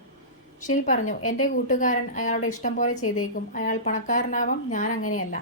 ഷിൽ പറഞ്ഞു, എന്റെ കൂട്ടുകാരൻ അയാളുടെ ഇഷ്ടം പോലെ ചെയ്തേക്കും. അയാൾ പണക്കാരനാവാം, ഞാൻ അങ്ങനെയല്ല.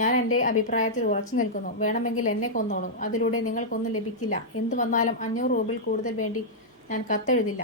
ഞാൻ എന്റെ അഭിപ്രായത്തിൽ ഉറച്ചു നിൽക്കുന്നു. വേണമെങ്കിൽ എന്നെ കൊന്നോളൂ. അതിലൂടെ നിങ്ങൾക്കൊന്നും ലഭിക്കില്ല. എന്തു വന്നാലും 500 റൂബിൾ കൂടുതൽ വേണ്ടി ഞാൻ കത്തെഴുതില്ല.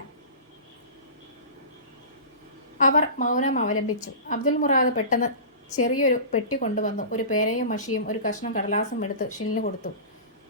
അവർ മൗനം അവലംബിച്ചു. അബ്ദുൽ മുറാദ് പെട്ടെന്ന് ചെറിയൊരു പെട്ടി കൊണ്ടുവന്നു. ഒരു പേനയും മഷിയും ഒരു കഷ്ണം കടലാസും എടുത്ത് ഷിലിന് കൊടുത്തു.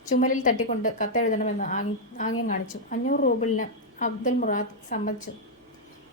ചുമലിൽ തട്ടിക്കൊണ്ട് കത്തെഴുതണമെന്ന് ആംഗ്യം കാണിച്ചു. 500 റൂബിളിന് അബ്ദുൽ മുറാദ് സമ്മതിച്ചു.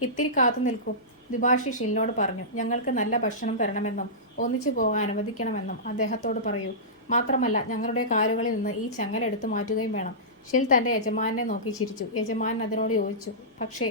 ഇത്തിരി കാത്തു നിൽക്കൂ, ദിബാഷി ഷിലിനോട് പറഞ്ഞു. ഞങ്ങൾക്ക് നല്ല ഭക്ഷണം തരണമെന്നും ഒന്നിച്ചു പോകാൻ അനുവദിക്കണമെന്നും അദ്ദേഹത്തോട് പറയൂ. മാത്രമല്ല ഞങ്ങളുടെ കാലുകളിൽ നിന്ന് ഈ ചങ്ങല എടുത്തു മാറ്റുകയും വേണം. ഷിൽ തന്റെ യജമാനെ നോക്കി ചിരിച്ചു. യജമാനൻ അതിനോട് യോജിച്ചു. പക്ഷേ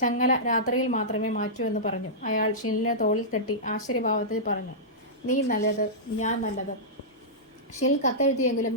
ചങ്ങല രാത്രിയിൽ മാത്രമേ മാറ്റൂ എന്ന് പറഞ്ഞു. അയാൾ ഷിലിനെ തോളിൽ തട്ടി ആശ്ചര്യഭാവത്തിൽ പറഞ്ഞു, നീ നല്ലത്, ഞാൻ നല്ലത്. ഷിൽ കത്തെഴുതിയെങ്കിലും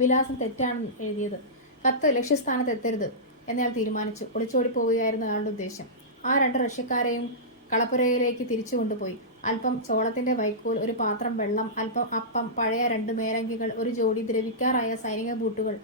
വിലാസം തെറ്റാണ് എഴുതിയത്. കത്ത് ലക്ഷ്യസ്ഥാനത്ത് എത്തരുത് എന്നയാൾ തീരുമാനിച്ചു. ഒളിച്ചോടി പോവുകയായിരുന്നു അയാളുടെ ഉദ്ദേശം. ആ 2 റഷ്യക്കാരെയും കളപ്പുരയിലേക്ക് തിരിച്ചു കൊണ്ടുപോയി. അല്പം ചോളത്തിന്റെ വൈക്കോൽ, ഒരു പാത്രം വെള്ളം, അല്പം അപ്പം, പഴയ 2 മേലങ്കികൾ, ഒരു ജോഡി ദ്രവിക്കാറായ സൈനിക ബൂട്ടുകൾ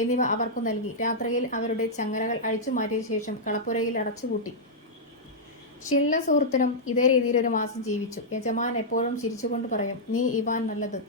എന്നിവ അവർക്കു നൽകി. രാത്രിയിൽ അവരുടെ ചങ്ങലകൾ അഴിച്ചു മാറ്റിയ ശേഷം കളപ്പുരയിൽ അടച്ചുപൂട്ടി. ഷിലിനും സുഹൃത്തിനും ഇതേ രീതിയിൽ ഒരു മാസം ജീവിച്ചു. യജമാൻ എപ്പോഴും ചിരിച്ചുകൊണ്ട് പറയും, നീ ഇവാൻ നല്ലത്,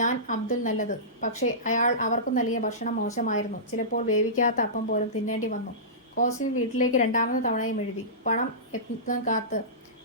ഞാൻ അബ്ദുൽ നല്ലത്. പക്ഷേ അയാൾ അവർക്കു നൽകിയ ഭക്ഷണം മോശമായിരുന്നു. ചിലപ്പോൾ വേവിക്കാത്ത അപ്പം പോലും തിന്നേണ്ടി വന്നു. കോസ്ലിൻ വീട്ടിലേക്ക് 2ാമത് തവണയും എഴുതി. പണം എത്താൻ കാത്ത്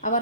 അവർ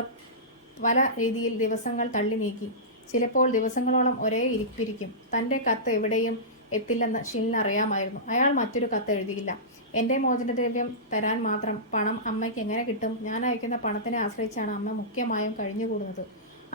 പല രീതിയിൽ ദിവസങ്ങൾ തള്ളി നീക്കി. ചിലപ്പോൾ ദിവസങ്ങളോളം ഒരേ ഇരിപ്പിരിക്കും. തന്റെ കത്ത് എവിടെയും എത്തില്ലെന്ന് ഷിലിന് അറിയാമായിരുന്നു. അയാൾ മറ്റൊരു കത്ത് എഴുതിയില്ല. എന്റെ മോചനദ്രവ്യം തരാൻ മാത്രം പണം അമ്മയ്ക്ക് എങ്ങനെ കിട്ടും? ഞാൻ അയക്കുന്ന പണത്തിനെ ആശ്രയിച്ചാണ് അമ്മ മുഖ്യമായും കഴിഞ്ഞുകൂടുന്നത്.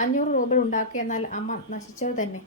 500 റൂബിൾ ഉണ്ടാക്കിയെന്നാൽ അമ്മ നശിച്ചത് തന്നെ.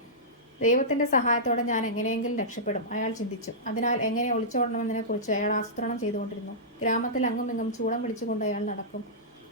ദൈവത്തിന്റെ സഹായത്തോടെ ഞാൻ എങ്ങനെയെങ്കിലും രക്ഷപ്പെടും, അയാൾ ചിന്തിച്ചു. അതിനാൽ എങ്ങനെ ഒളിച്ചോടണമെന്നതിനെക്കുറിച്ച് അയാൾ ആസൂത്രണം ചെയ്തുകൊണ്ടിരുന്നു. ഗ്രാമത്തിൽ അങ്ങുമിങ്ങും ചൂടം വിളിച്ചുകൊണ്ട് അയാൾ നടക്കും.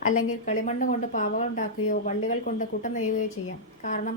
അല്ലെങ്കിൽ കളിമണ്ണ് കൊണ്ട് പാവകൾ ഉണ്ടാക്കുകയോ വള്ളികൾ കൊണ്ട് കുട്ട നെയ്യുകയോ ചെയ്യാം. കാരണം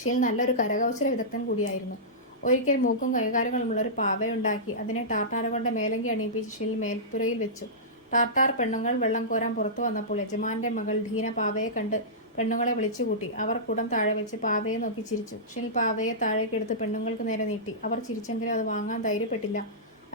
ഷിൽ നല്ലൊരു കരകൗശല വിദഗ്ധൻ കൂടിയായിരുന്നു. ഒരിക്കൽ മൂക്കും കൈകാലുകളുമുള്ളൊരു പാവയുണ്ടാക്കി അതിനെ ടാർട്ടാറുകളുടെ മേലങ്കി അണിയിപ്പിച്ച് ഷിൽ മേൽപ്പുരയിൽ വെച്ചു. ടാർട്ടാർ പെണ്ണുങ്ങൾ വെള്ളം കോരാൻ പുറത്തു വന്നപ്പോൾ യജമാന്റെ മകൾ ധീന പാവയെ കണ്ട് പെണ്ണുങ്ങളെ വിളിച്ചുകൂട്ടി. അവർ കുടം താഴെ വെച്ച് പാവയെ നോക്കി ചിരിച്ചു. ഷിൽ പാവയെ താഴേക്കെടുത്ത് പെണ്ണുങ്ങൾക്ക് നേരെ നീട്ടി. അവർ ചിരിച്ചെങ്കിലും അത് വാങ്ങാൻ ധൈര്യപ്പെട്ടില്ല.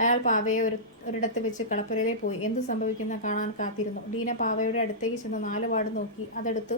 അയാൾ പാവയെ ഒരിടത്ത് വെച്ച് കളപ്പുരയിലേക്ക് പോയി. എന്തു സംഭവിക്കുന്ന കാണാൻ കാത്തിരുന്നു. ഡീന പാവയുടെ അടുത്തേക്ക് ചെന്ന് 4 പാട് നോക്കി അതെടുത്ത്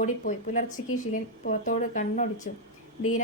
ഓടിപ്പോയി. പുലർച്ചയ്ക്ക് ഷിലിൻ പുറത്തോട് കണ്ണൊടിച്ചു. ഡീന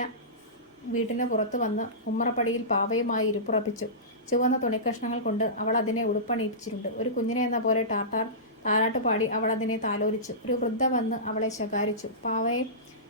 വീട്ടിന് പുറത്തു വന്ന് ഉമ്മറപ്പടിയിൽ പാവയുമായി ഇരിപ്പുറപ്പിച്ചു. ചുവന്ന തുണിക്കഷ്ണങ്ങൾ കൊണ്ട് അവൾ അതിനെ ഉടുപ്പണിയിച്ചിട്ടുണ്ട്. ഒരു കുഞ്ഞിനെ എന്ന പോലെ ടാർട്ടാർ താരാട്ട് പാടി അവൾ അതിനെ താലോലിച്ചു. ഒരു വൃദ്ധ വന്ന് അവളെ ശകാരിച്ചു. പാവയെ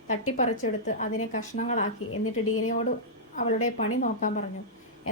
തട്ടിപ്പറിച്ചെടുത്ത് അതിനെ കഷ്ണങ്ങളാക്കി. എന്നിട്ട് ഡീനയോട് അവളുടെ പണി നോക്കാൻ പറഞ്ഞു.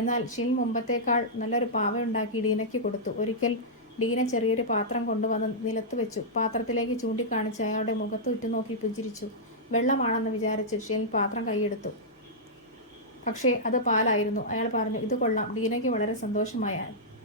എന്നാൽ ഷിൽ മുമ്പത്തേക്കാൾ നല്ലൊരു പാവയുണ്ടാക്കി ഡീനയ്ക്ക് കൊടുത്തു. ഒരിക്കൽ ഡീന ചെറിയൊരു പാത്രം കൊണ്ടുവന്ന് നിലത്ത് വെച്ചു. പാത്രത്തിലേക്ക് ചൂണ്ടിക്കാണിച്ച് അയാളുടെ മുഖത്ത് ഉറ്റുനോക്കി പുഞ്ചിരിച്ചു. വെള്ളമാണെന്ന് വിചാരിച്ച് ഷിൽ പാത്രം കൈയെടുത്തു. പക്ഷേ അത് പാലായിരുന്നു. അയാൾ പറഞ്ഞു, ഇത് കൊള്ളാം. ഡീനയ്ക്ക് വളരെ സന്തോഷമായ.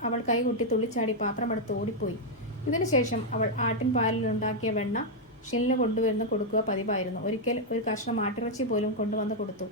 അവൾ കൈകൊട്ടി തുള്ളിച്ചാടി പാത്രമെടുത്ത് ഓടിപ്പോയി. ഇതിനുശേഷം അവൾ ആട്ടിൻ പാലിലുണ്ടാക്കിയ വെണ്ണ ഷിലിന് കൊണ്ടുവന്ന് കൊടുക്കുക പതിവായിരുന്നു. ഒരിക്കൽ ഒരു കഷ്ണം ആട്ടിറച്ചി പോലും കൊണ്ടുവന്ന് കൊടുത്തു.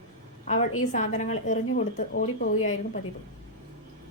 അവൾ ഈ സാധനങ്ങൾ എറിഞ്ഞു കൊടുത്ത് ഓടിപ്പോവുകയായിരുന്നു പതിവ്.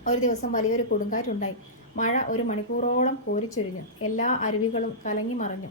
ഒരു ദിവസം വലിയൊരു കൊടുങ്കാറ്റുണ്ടായി. മഴ ഒരു മണിക്കൂറോളം കോരിച്ചൊരിഞ്ഞു. എല്ലാ അരുവികളും കലങ്ങി മറിഞ്ഞു.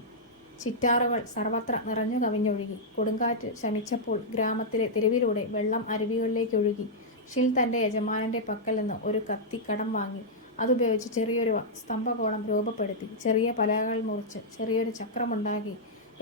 ചിറ്റാറുകൾ സർവത്ര നിറഞ്ഞു കവിഞ്ഞൊഴുകി. കൊടുങ്കാറ്റ് ശമിച്ചപ്പോൾ ഗ്രാമത്തിലെ തെരുവിലൂടെ വെള്ളം അരുവികളിലേക്ക് ഒഴുകി. ഷിൽ തന്റെ യജമാനന്റെ പക്കൽ നിന്ന് ഒരു കത്തി കടം വാങ്ങി. അതുപയോഗിച്ച് ചെറിയൊരു സ്തംഭകോണം രൂപപ്പെടുത്തി. ചെറിയ പലകകൾ മുറിച്ച് ചെറിയൊരു ചക്രമുണ്ടാക്കി.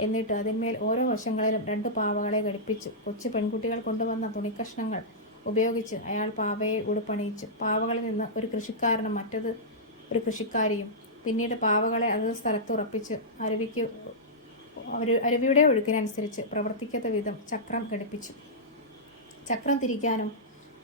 എന്നിട്ട് അതിന്മേൽ ഓരോ വശങ്ങളിലും 2 പാവകളെ ഘടിപ്പിച്ചു. കൊച്ചു പെൺകുട്ടികൾ കൊണ്ടുവന്ന തുണിക്കഷ്ണങ്ങൾ ഉപയോഗിച്ച് അയാൾ പാവയെ ഉടുപ്പണിയിച്ചു. പാവകളിൽ നിന്ന് ഒരു കൃഷിക്കാരനും മറ്റത് ഒരു കൃഷിക്കാരിയും. പിന്നീട് പാവകളെ അതത് സ്ഥലത്ത് ഉറപ്പിച്ച് അരുവിയുടെ ഒഴുക്കിനനുസരിച്ച് പ്രവർത്തിക്കാത്ത വിധം ചക്രം ഘടിപ്പിച്ചു. ചക്രം തിരിക്കാനും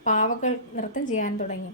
പാവകൾ നൃത്തം ചെയ്യാനും തുടങ്ങി.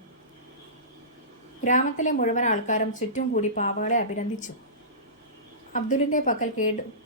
ഗ്രാമത്തിലെ മുഴുവൻ ആൾക്കാരും ചുറ്റും കൂടി പാവകളെ അഭിനന്ദിച്ചു. അബ്ദുലിന്റെ പക്കൽ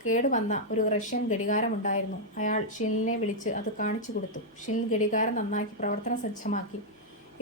കേടുവന്ന ഒരു റഷ്യൻ ഘടികാരമുണ്ടായിരുന്നു. അയാൾ ഷിലിനെ വിളിച്ച് അത് കാണിച്ചു കൊടുത്തു. ഷിൽ ഘടികാരം നന്നാക്കി പ്രവർത്തന സജ്ജമാക്കി.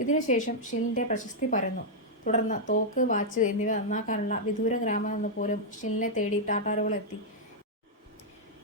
ഇതിനുശേഷം ഷിലിന്റെ പ്രശസ്തി പരന്നു. തുടർന്ന് തോക്ക്, വാച്ച് എന്നിവ നന്നാക്കാനുള്ള വിദൂര ഗ്രാമത്തിൽ നിന്ന് പോലും ഷിലിനെ തേടി ടാറ്റാറുകളെത്തി.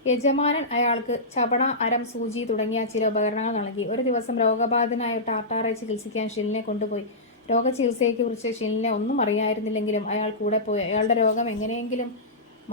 യജമാനൻ അയാൾക്ക് ചപണ, അരം, സൂചി തുടങ്ങിയ ചില ഉപകരണങ്ങൾ നൽകി. ഒരു ദിവസം രോഗബാധിതനായ ടാറ്റാറെ ചികിത്സിക്കാൻ ഷിലിനെ കൊണ്ടുപോയി. രോഗചികിത്സയെക്കുറിച്ച് ഷിലിനെ ഒന്നും അറിയായിരുന്നില്ലെങ്കിലും അയാൾ കൂടെ പോയി. അയാളുടെ രോഗം എങ്ങനെയെങ്കിലും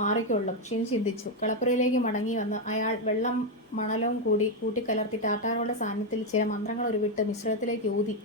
മാറിക്കൊള്ളും ഷിൻ ചിന്തിച്ചു. കളപ്പുരയിലേക്ക് മടങ്ങി വന്ന് അയാൾ വെള്ളം മണലും കൂടി കൂട്ടിക്കലർത്തി ടാറ്റാറുകളുടെ സാന്നിധ്യത്തിൽ ചില മന്ത്രങ്ങൾ ഉരുവിട്ട് മിശ്രിതത്തിലേക്ക് ഊതി.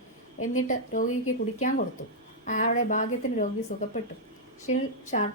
എന്നിട്ട് രോഗിക്ക് കുടിക്കാൻ കൊടുത്തു. അയാളുടെ ഭാഗ്യത്തിന് രോഗി സുഖപ്പെട്ടു. ഷിൽ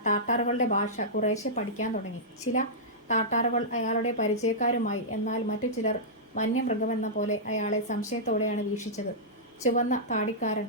ടാറ്റാറുകളുടെ ഭാഷ കുറേശ്ശെ പഠിക്കാൻ തുടങ്ങി. ചില ടാറ്റാറുകൾ അയാളുടെ പരിചയക്കാരുമായി. എന്നാൽ മറ്റു ചിലർ വന്യമൃഗമെന്ന പോലെ അയാളെ സംശയത്തോടെയാണ് വീക്ഷിച്ചത്. ചുവന്ന താടിക്കാരൻ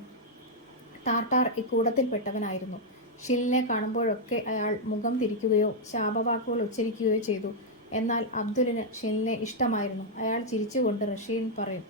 ടാർട്ടാർ ഇക്കൂട്ടത്തിൽപ്പെട്ടവനായിരുന്നു. ഷിലിനെ കാണുമ്പോഴൊക്കെ അയാൾ മുഖം തിരിക്കുകയോ ശാപവാക്കുകൾ ഉച്ചരിക്കുകയോ ചെയ്തു. എന്നാൽ അബ്ദുലിന് ഷിലിനെ ഇഷ്ടമായിരുന്നു. അയാൾ ചിരിച്ചുകൊണ്ട് റഷ്യൻ പറയും,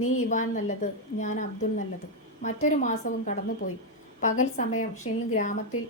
നീ ഇവാൻ നല്ലത്, ഞാൻ അബ്ദുൽ നല്ലത്. മറ്റൊരു മാസവും കടന്നുപോയി. പകൽ സമയം ഷിൽ ഗ്രാമത്തിൽ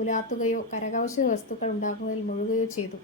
ഉലാത്തുകയോ കരകൗശല വസ്തുക്കൾ ഉണ്ടാക്കുന്നതിൽ മുഴുകുകയോ ചെയ്തു.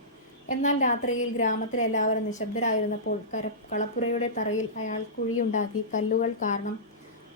എന്നാൽ രാത്രിയിൽ ഗ്രാമത്തിലെ എല്ലാവരും നിശബ്ദരായിരുന്നപ്പോൾ കളപ്പുരയുടെ തറയിൽ അയാൾ കുഴിയുണ്ടാക്കി. കല്ലുകൾ കാരണം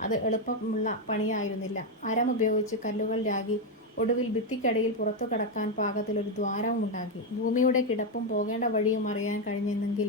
അത് എളുപ്പമുള്ള പണിയായിരുന്നില്ല. അരം ഉപയോഗിച്ച് കല്ലുകൾ രാഗി. ഒടുവിൽ ഭിത്തിക്കടിയിൽ പുറത്തു കടക്കാൻ പാകത്തിൽ ഒരു ദ്വാരവും ഉണ്ടാക്കി. ഭൂമിയുടെ കിടപ്പും പോകേണ്ട വഴിയും അറിയാൻ കഴിഞ്ഞെങ്കിൽ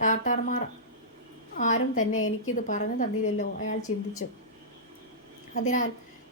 ടാർട്ടാർമാർ ആരും തന്നെ എനിക്കിത് പറഞ്ഞു തന്നില്ലല്ലോ, അയാൾ ചിന്തിച്ചു. അതിനാൽ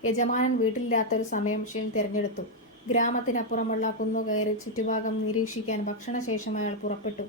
യജമാനൻ വീട്ടിലില്ലാത്തൊരു സമയം ഷിൽ തിരഞ്ഞെടുത്തു. ഗ്രാമത്തിനപ്പുറമുള്ള കുന്നുകയറി ചുറ്റുഭാഗം നിരീക്ഷിക്കാൻ ഭക്ഷണശേഷം അയാൾ പുറപ്പെട്ടു.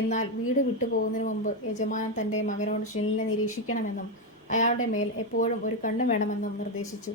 എന്നാൽ വീട് വിട്ടുപോകുന്നതിന് മുമ്പ് യജമാനൻ തന്റെ മകനോട് ഷിലിനെ നിരീക്ഷിക്കണമെന്നും അയാളുടെ മേൽ എപ്പോഴും ഒരു കണ്ണ് വേണമെന്നും നിർദ്ദേശിച്ചു.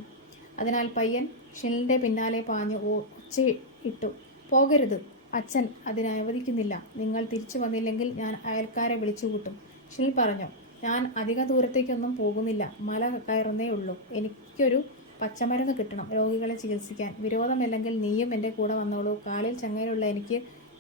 അതിനാൽ പയ്യൻ ഷിലിന്റെ പിന്നാലെ പാഞ്ഞു ഒച്ചയിട്ടു, പോകരുത്, അച്ഛൻ അതിനനുവദിക്കുന്നില്ല. നിങ്ങൾ തിരിച്ചു വന്നില്ലെങ്കിൽ ഞാൻ അയൽക്കാരെ വിളിച്ചുകൂട്ടും. ഷിൽ പറഞ്ഞു, ഞാൻ അധിക ദൂരത്തേക്കൊന്നും പോകുന്നില്ല, മല കയറുന്നേ ഉള്ളൂ. എനിക്കൊരു പച്ചമരുന്ന് കിട്ടണം രോഗികളെ ചികിത്സിക്കാൻ. വിരോധമില്ലെങ്കിൽ നീയും എൻ്റെ കൂടെ വന്നോളൂ. കാലിൽ ചങ്ങലയുള്ള എനിക്ക്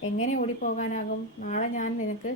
എങ്ങനെ ഓടിപ്പോകാനാകും? നാളെ ഞാൻ നിനക്ക്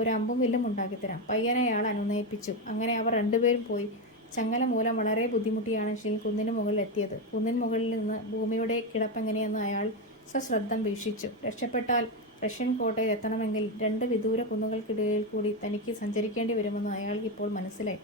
ഒരു അമ്പും വില്ലും ഉണ്ടാക്കിത്തരാം. പയ്യനെ അയാൾ അനുനയിപ്പിച്ചു. അങ്ങനെ അവർ രണ്ടുപേരും പോയി. ചങ്ങല മൂലം വളരെ ബുദ്ധിമുട്ടിയാണ് ഷിൽ കുന്നിന് മുകളിൽ എത്തിയത്. കുന്നിന് മുകളിൽ നിന്ന് ഭൂമിയുടെ കിടപ്പെങ്ങനെയെന്ന് അയാൾ സശ്രദ്ധം വീക്ഷിച്ചു. രക്ഷപ്പെട്ടാൽ റഷ്യൻ കോട്ടയിൽ എത്തണമെങ്കിൽ 2 വിദൂര കുന്നുകൾക്കിടയിൽ കൂടി തനിക്ക് സഞ്ചരിക്കേണ്ടി വരുമെന്ന് അയാൾക്ക് ഇപ്പോൾ മനസ്സിലായി.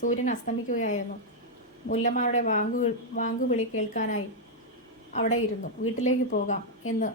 സൂര്യൻ അസ്തമിക്കുകയായിരുന്നു. മുല്ലമാരുടെ വാങ്കുവിളി കേൾക്കാനായി അവിടെ ഇരുന്നു. വീട്ടിലേക്ക് പോകാം എന്ന്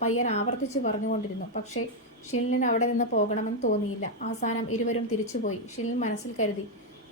പയ്യൻ ആവർത്തിച്ചു പറഞ്ഞുകൊണ്ടിരുന്നു. പക്ഷേ ഷിലിന് അവിടെ നിന്ന് പോകണമെന്ന് തോന്നിയില്ല. അവസാനം ഇരുവരും തിരിച്ചുപോയി. ഷിലിൻ മനസ്സിൽ കരുതി,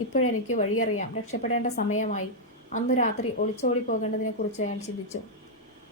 ഇപ്പോഴെനിക്ക് വഴിയറിയാം, രക്ഷപ്പെടേണ്ട സമയമായി. അന്നു രാത്രി ഒളിച്ചോടി പോകേണ്ടതിനെക്കുറിച്ച് അയാൾ ചിന്തിച്ചു.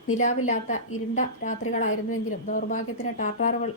നിലാവില്ലാത്ത ഇരുണ്ട രാത്രികളായിരുന്നുവെങ്കിലും ദൗർഭാഗ്യത്തിന് ടാർട്ടാറുകൾ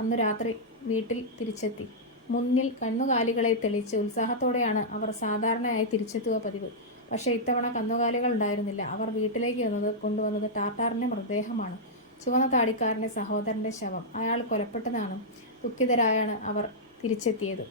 അന്നു രാത്രി വീട്ടിൽ തിരിച്ചെത്തി. മുന്നിൽ കന്നുകാലികളെ തെളിച്ച് ഉത്സാഹത്തോടെയാണ് അവർ സാധാരണയായി തിരിച്ചെത്തുക പതിവ്. പക്ഷേ ഇത്തവണ കന്നുകാലികൾ ഉണ്ടായിരുന്നില്ല. അവർ വീട്ടിലേക്ക് കൊണ്ടുവന്നത് ടാർട്ടാറിന്റെ മൃതദേഹമാണ്. ചുവന്ന താടിക്കാരന്റെ സഹോദരന്റെ ശവം. അയാൾ കൊലപ്പെട്ടതാണ്. ദുഃഖിതരായാണ് അവർ തിരിച്ചെത്തിയത്.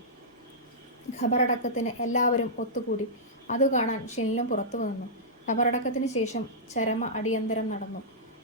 ഖബറടക്കത്തിന് എല്ലാവരും ഒത്തുകൂടി. അത് കാണാൻ ഷിലിനും പുറത്തു വന്നു. ഖബറടക്കത്തിന് ശേഷം ചരമ അടിയന്തരം നടന്നു.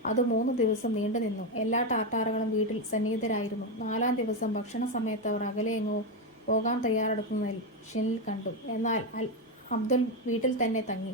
അത് 3 ദിവസം നീണ്ടു നിന്നു. എല്ലാ ടാർട്ടാറുകളും വീട്ടിൽ സന്നിഹിതരായിരുന്നു. 4-ാം ദിവസം ഭക്ഷണ സമയത്ത് അവർ അകലെയെങ്ങോ പോകാൻ തയ്യാറെടുക്കുന്നതിൽ ഷിൽ കണ്ടു. എന്നാൽ അബ്ദുൽ വീട്ടിൽ തന്നെ തങ്ങി.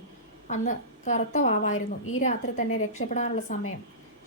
അന്ന് കറുത്ത വാവായിരുന്നു. ഈ രാത്രി തന്നെ രക്ഷപ്പെടാനുള്ള സമയം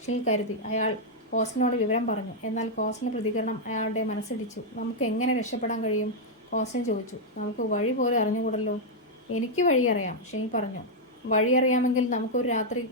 ഷിൽ കരുതി. അയാൾ കോസ്റ്റിനോട് വിവരം പറഞ്ഞു. എന്നാൽ കോസ്റ്റിന്റെ പ്രതികരണം അയാളുടെ മനസ്സിടിച്ചു. നമുക്ക് എങ്ങനെ രക്ഷപ്പെടാൻ കഴിയും? ഓസ്റ്റൻ ചോദിച്ചു. നമുക്ക് വഴി പോലെ അറിഞ്ഞുകൂടല്ലോ. എനിക്ക് വഴി അറിയാം, ഷിനിൽ പറഞ്ഞു. വഴി അറിയാമെങ്കിൽ നമുക്കൊരു രാത്രി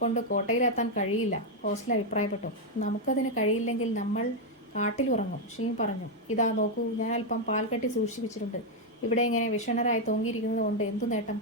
കൊണ്ട് കോട്ടയിലെത്താൻ കഴിയില്ല, ഓസ്റ്റൻ അഭിപ്രായപ്പെട്ടു. നമുക്കതിന് കഴിയില്ലെങ്കിൽ നമ്മൾ കാട്ടിലുറങ്ങും, ഷിനിൽ പറഞ്ഞു. ഇതാ നോക്കൂ, ഞാൻ അല്പം പാൽ കെട്ടി സൂക്ഷിച്ചു ഇവിടെ ഇങ്ങനെ വിഷണ്ണരായി തൂങ്ങിയിരിക്കുന്നത് കൊണ്ട് എന്തു നേട്ടം?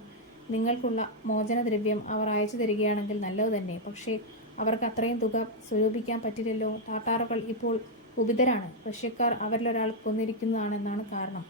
നിങ്ങൾക്കുള്ള മോചനദ്രവ്യം അവർ അയച്ചു തരികയാണെങ്കിൽ നല്ലതു തന്നെ. പക്ഷേ അവർക്ക് അത്രയും തുക സ്വരൂപിക്കാൻ പറ്റില്ലല്ലോ. ടാറ്റാറുകൾ ഇപ്പോൾ കുപിതരാണ്. റഷ്യക്കാർ അവരിലൊരാൾ കൊന്നിരിക്കുന്നതാണെന്നാണ് കാരണം.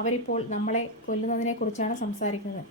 അവരിപ്പോൾ നമ്മളെ കൊല്ലുന്നതിനെക്കുറിച്ചാണ് സംസാരിക്കുന്നത്.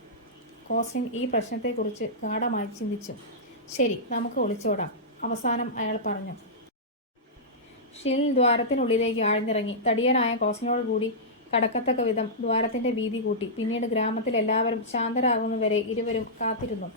കോസ്ലിൻ ഈ പ്രശ്നത്തെക്കുറിച്ച് ഗാഢമായി ചിന്തിച്ചു. ശരി, നമുക്ക് ഒളിച്ചോടാം, അവസാനം അയാൾ പറഞ്ഞു. ഷിനിൽ ദ്വാരത്തിനുള്ളിലേക്ക് ആഴ്ന്നിറങ്ങി. തടിയനായ കോസ്ലിനോട് കൂടി കടക്കത്തക്ക വിധം ദ്വാരത്തിന്റെ വീതി കൂട്ടി. പിന്നീട് ഗ്രാമത്തിൽ എല്ലാവരും ശാന്തരാകുന്നവരെ ഇരുവരും കാത്തിരുന്നു.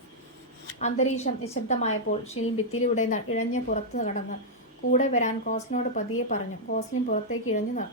അന്തരീക്ഷം നിശബ്ദമായപ്പോൾ ഷിനിൽ ഭിത്തിയിലൂടെ ഇഴഞ്ഞ് പുറത്തു കടന്ന് കൂടെ വരാൻ കോസ്ലിനോട് പതിയെ പറഞ്ഞു. കോസ്ലിൻ പുറത്തേക്ക് ഇഴഞ്ഞു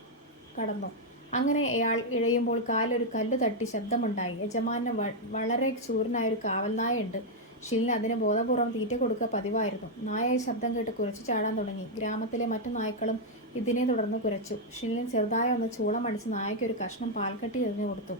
കടന്നു. അങ്ങനെ അയാൾ ഇഴയുമ്പോൾ കാലൊരു കല്ല് തട്ടി ശബ്ദമുണ്ടായി. യജമാന് വളരെ ചൂരനായൊരു കാവൽനായുണ്ട്. ഷിനിൽ അതിന് ബോധപൂർവ്വം തീറ്റ കൊടുക്കുക പതിവായിരുന്നു. നായ ശബ്ദം കേട്ട് കുരച്ചു ചാടാൻ തുടങ്ങി. ഗ്രാമത്തിലെ മറ്റു നായ്ക്കളും ഇതിനെ തുടർന്ന് കുരച്ചു. ഷിനിൽ ചെറുതായ ഒന്ന് ചൂളമടിച്ച് നായയ്ക്ക് ഒരു കഷ്ണം പാൽക്കട്ടി എറിഞ്ഞു കൊടുത്തു.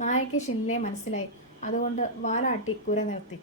നായയ്ക്ക് ഷിനിലെ മനസ്സിലായി. അതുകൊണ്ട് വാലാട്ടി കുര നിർത്തി.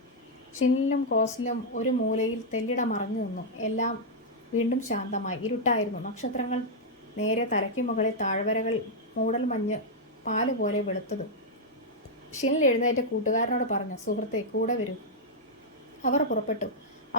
ഷിനിലും കോസ്ലിനും ഒരു മൂലയിൽ തെല്ലിട മറഞ്ഞു നിന്നു. എല്ലാം വീണ്ടും ശാന്തമായി. ഇരുട്ടായിരുന്നു. നക്ഷത്രങ്ങൾ നേരെ തലയ്ക്ക് മുകളിൽ, താഴ്വരകൾ മൂടൽ മഞ്ഞ് പാലുപോലെ വെളുത്തത്. ഷിനിൽ എഴുന്നേറ്റ് കൂട്ടുകാരനോട് പറഞ്ഞു. സുഹൃത്തെ, കൂടെ വരൂ. അവർ പുറപ്പെട്ടു.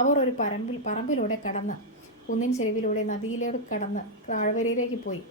അവർ ഒരു പറമ്പിലൂടെ കടന്ന് കുന്നിൻ ചെരുവിലൂടെ നദിയിലൂടെ കടന്ന് താഴ്വരയിലേക്ക് പോയി.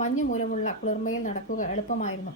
മഞ്ഞു മൂലമുള്ള കുളിർമയിൽ നടക്കുക എളുപ്പമായിരുന്നു.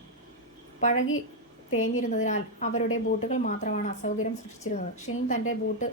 പഴകി തേഞ്ഞിരുന്നതിനാൽ അവരുടെ ബൂട്ടുകൾ മാത്രമാണ് അസൗകര്യം സൃഷ്ടിച്ചിരുന്നത്. ഷിനിൽ തന്റെ ബൂട്ട്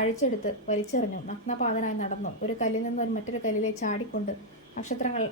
അഴിച്ചെടുത്ത് വലിച്ചെറിഞ്ഞു. നഗ്നപാതനായി നടന്നു. ഒരു കല്ലിൽ നിന്ന് മറ്റൊരു കല്ലിലെ ചാടിക്കൊണ്ട് നക്ഷത്രങ്ങൾ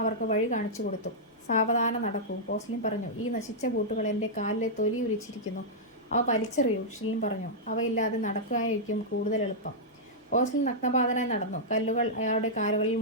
അവർക്ക് വഴി കാണിച്ചു കൊടുത്തു. സാവധാനം നടക്കൂ, കോസ്ലിൻ പറഞ്ഞു. ഈ നശിച്ച ബൂട്ടുകൾ എൻ്റെ കാലിലെ തൊലി ഉരിച്ചിരിക്കുന്നു. അവ വലിച്ചെറിയൂ, ഷിനിൽ പറഞ്ഞു. അവയില്ലാതെ നടക്കുകയായിരിക്കും കൂടുതൽ എളുപ്പം. കോസ്ലിൻ നഗ്നപാതനായി നടന്നു. കല്ലുകൾ അയാളുടെ കാലുകളിൽ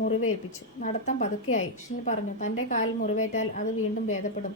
മുറിവേൽപ്പിച്ചു. നടത്തം പതുക്കെയായി. ഷിനിൽ പറഞ്ഞു. തൻ്റെ കാലിൽ മുറിവേറ്റാൽ അത് വീണ്ടും ഭേദപ്പെടും.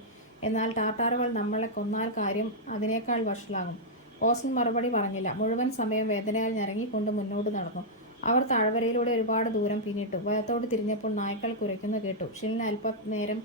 എന്നാൽ ടാറ്റാറുകൾ നമ്മളെ കൊന്നാൽ കാര്യം അതിനേക്കാൾ വഷളാകും. കോസ്ലിൻ മറുപടി പറഞ്ഞില്ല. മുഴുവൻ സമയം വേദനയാൽ ഞരങ്ങിക്കൊണ്ട് മുന്നോട്ട് നടന്നു. അവർ താഴ്വരയിലൂടെ ഒരുപാട് ദൂരം പിന്നിട്ടു. വലത്തോട്ട് തിരിഞ്ഞപ്പോൾ നായ്ക്കൾ കുരയ്ക്കുന്നു കേട്ടു. ഷിനിൽ അല്പം നേരം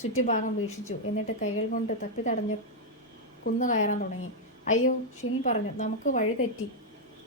ചുറ്റുഭാഗം വീക്ഷിച്ചു. എന്നിട്ട് കൈകൾ കൊണ്ട് തപ്പിത്തടഞ്ഞ് കുന്നു കയറാൻ തുടങ്ങി. അയ്യോ, ഷിനിൽ പറഞ്ഞു. നമുക്ക് വഴി തെറ്റി.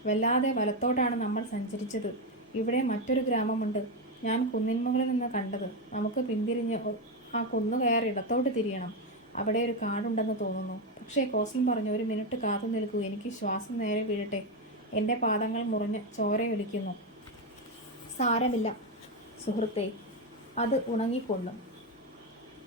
വല്ലാതെ വലത്തോട്ടാണ് നമ്മൾ സഞ്ചരിച്ചത്. ഇവിടെ മറ്റൊരു ഗ്രാമമുണ്ട്. ഞാൻ കുന്നിൻമുകളിൽ നിന്ന് കണ്ടത്. നമുക്ക് പിന്തിരിഞ്ഞ് ആ കുന്നു കയറി ഇടത്തോട്ട് തിരിയണം. അവിടെ ഒരു കാടുണ്ടെന്ന് തോന്നുന്നു. പക്ഷേ കോസ്ലിൻ പറഞ്ഞു. ഒരു മിനിറ്റ് കാത്തു നിൽക്കൂ, എനിക്ക് ശ്വാസം നേരെ വീഴട്ടെ. എൻ്റെ പാദങ്ങൾ മുറിഞ്ഞ് ചോരയൊലിക്കുന്നു. സാരമില്ല സുഹൃത്തെ, അത് ഉണങ്ങിക്കൊള്ളും.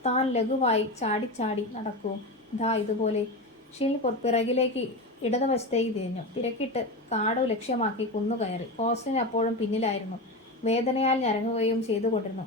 താൻ ലഘുവായി ചാടിച്ചാടി നടക്കൂ. ദാ ഇതുപോലെ. ഷിനിൽ പിറകിലേക്ക് ഇടതുവശത്തേക്ക് തിരിഞ്ഞു. തിരക്കിട്ട് കാട് ലക്ഷ്യമാക്കി കുന്നു കയറി. കോസ്ലിൻ അപ്പോഴും പിന്നിലായിരുന്നു. വേദനയാൽ ഞരങ്ങുകയും ചെയ്തുകൊണ്ടിരുന്നു.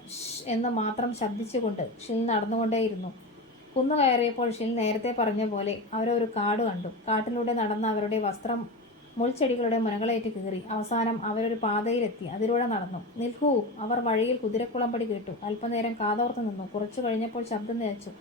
എന്ന് മാത്രം ശബ്ദിച്ചുകൊണ്ട് ഷിനിൽ നടന്നുകൊണ്ടേയിരുന്നു. കുന്നു കയറിയപ്പോൾ ഷിനിൽ നേരത്തെ പറഞ്ഞ പോലെ അവരൊരു കാട് കണ്ടു. കാട്ടിലൂടെ നടന്ന അവരുടെ വസ്ത്രം മുൾച്ചെടികളുടെ മുനകളേറ്റ് കീറി. അവസാനം അവരൊരു പാതയിലെത്തി. അതിലൂടെ നടന്നു. നിൽക്കൂ! അവർ വഴിയിൽ കുതിരക്കുളമ്പടി കേട്ടു. അല്പനേരം കാതോർത്ത് നിന്നു. കുറച്ചു കഴിഞ്ഞപ്പോൾ ശബ്ദം നിലച്ചു.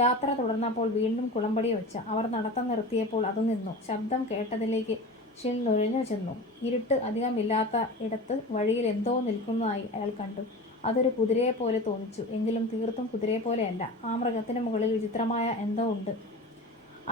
യാത്ര തുടർന്നപ്പോൾ വീണ്ടും കുളമ്പടി വെച്ച. അവർ നടത്തം നിർത്തിയപ്പോൾ അത് നിന്നു. ശബ്ദം കേട്ടതിലേക്ക് ഷിനിൽ നുഴഞ്ഞു ചെന്നു. ഇരുട്ട് അധികമില്ലാത്ത ഇടത്ത് വഴിയിൽ എന്തോ നിൽക്കുന്നതായി അയാൾ കണ്ടു. അതൊരു കുതിരയെപ്പോലെ തോന്നിച്ചു. എങ്കിലും തീർത്തും കുതിരയെപ്പോലെയല്ല. ആ മൃഗത്തിന് മുകളിൽ വിചിത്രമായ എന്തോ ഉണ്ട്.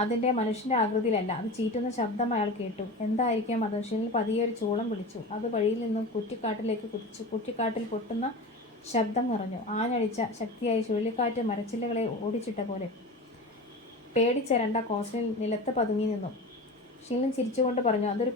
അതിൻ്റെ മനുഷ്യൻ്റെ ആകൃതിയിലല്ല. അത് ചീറ്റുന്ന ശബ്ദം അയാൾ കേട്ടു. എന്തായിരിക്കാം അത്? ഷിനിൽ പതിയെ ഒരു ചൂളം വിളിച്ചു. അത് വഴിയിൽ നിന്നും കുറ്റിക്കാട്ടിലേക്ക് കുതിച്ചു. കുറ്റിക്കാട്ടിൽ പൊട്ടുന്ന ശബ്ദം നിറഞ്ഞു. ആഞ്ഞടിച്ച ശക്തിയായി ചുഴലിക്കാറ്റ് മരച്ചില്ലകളെ ഓടിച്ചിട്ട പോലെ. പേടിച്ചരണ്ട കോസ്ലിൻ നിലത്ത് പതുങ്ങി നിന്നു. ഷിനിൽ ചിരിച്ചുകൊണ്ട് പറഞ്ഞു. അതൊരു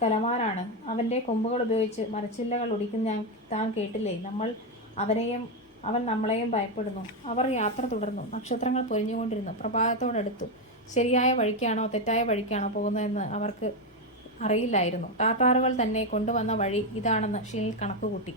കലമാനാണ്. അവൻ്റെ കൊമ്പുകൾ ഉപയോഗിച്ച് മരച്ചില്ലകൾ ഒടിക്കുന്ന താൻ കേട്ടില്ലേ? അവൻ നമ്മളെയും ഭയപ്പെടുന്നു. അവർ യാത്ര തുടർന്നു. നക്ഷത്രങ്ങൾ പൊരിഞ്ഞുകൊണ്ടിരുന്നു. പ്രഭാതത്തോടടുത്തു. ശരിയായ വഴിക്കാണോ തെറ്റായ വഴിക്കാണോ പോകുന്നതെന്ന് അവർക്ക് അറിയില്ലായിരുന്നു. ടാറ്റാറുകൾ തന്നെ കൊണ്ടുവന്ന വഴി ഇതാണെന്ന് ഷിനിൽ കണക്കുകൂട്ടി.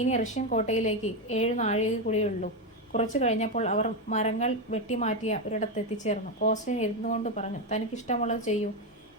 ഇനി റഷ്യൻ കോട്ടയിലേക്ക് 7 നാഴിക കൂടിയുള്ളൂ. കുറച്ചു കഴിഞ്ഞപ്പോൾ അവർ മരങ്ങൾ വെട്ടിമാറ്റിയ ഒരിടത്ത് എത്തിച്ചേർന്നു. കോസ്ലിൻ ഇരുന്നുകൊണ്ട് പറഞ്ഞു. തനിക്കിഷ്ടമുള്ളത് ചെയ്യൂ.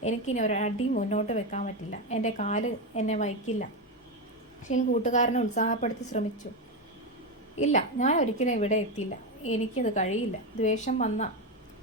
എനിക്കിനി ഒരടി മുന്നോട്ട് വെക്കാൻ പറ്റില്ല. എൻ്റെ കാല് എന്നെ വഹിക്കില്ല. ഷിനിൽ കൂട്ടുകാരനെ ഉത്സാഹപ്പെടുത്തി ശ്രമിച്ചു. ഇല്ല, ഞാൻ ഒരിക്കലും ഇവിടെ എത്തില്ല. എനിക്കത് കഴിയില്ല. ദ്വേഷം വന്ന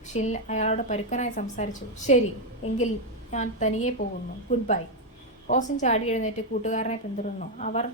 ഷിനിൽ അയാളോട് പരുക്കനായി സംസാരിച്ചു. ശരി, എങ്കിൽ ഞാൻ തനിയെ പോകുന്നു. Good bye. കോസ്ലിൻ ചാടി എഴുന്നേറ്റ് കൂട്ടുകാരനെ പിന്തുടർന്നു. അവർ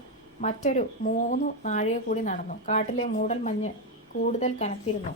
മറ്റൊരു 3 നാഴിക കൂടി നടന്നു. കാട്ടിലെ മൂടൽ മഞ്ഞ് കൂടുതൽ കനത്തിരുന്നു.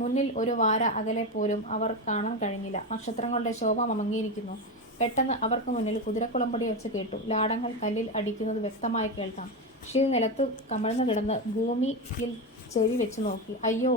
മുന്നിൽ ഒരു വാര അകലെ പോലും അവർ കാണാൻ കഴിഞ്ഞില്ല. നക്ഷത്രങ്ങളുടെ ശോഭ മങ്ങിയിരിക്കുന്നു. പെട്ടെന്ന് അവർക്ക് മുന്നിൽ കുതിരക്കുളമ്പടി ഒച്ച കേട്ടു. ലാടങ്ങൾ കല്ലിൽ അടിക്കുന്നത് വ്യക്തമായി കേൾക്കാം. ഷീൽ നിലത്ത് കമഴ്ന്നു കിടന്ന് ഭൂമിയിൽ ചെവി വെച്ചു നോക്കി. അയ്യോ,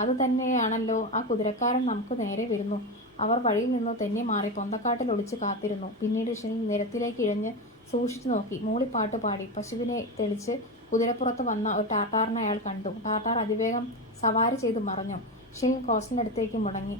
അത് തന്നെയാണല്ലോ, ആ കുതിരക്കാരൻ നമുക്ക് നേരെ വരുന്നു. അവർ വഴിയിൽ നിന്നു തെന്നി മാറി പൊന്തക്കാട്ടിൽ ഒളിച്ചു കാത്തിരുന്നു. പിന്നീട് ഷീൽ നിരത്തിലേക്ക് ഇഴഞ്ഞ് സൂക്ഷിച്ചു നോക്കി. മൂളിപ്പാട്ട് പാടി പശുവിനെ തെളിച്ച് കുതിരപ്പുറത്ത് വന്ന ഒരു ടാറ്റാറിനെ അയാൾ കണ്ടു. ടാറ്റാർ അതിവേഗം സവാരി ചെയ്ത് മറഞ്ഞു. ഷീൽ കോസ്റ്റിനടുത്തേക്ക് മുടങ്ങി.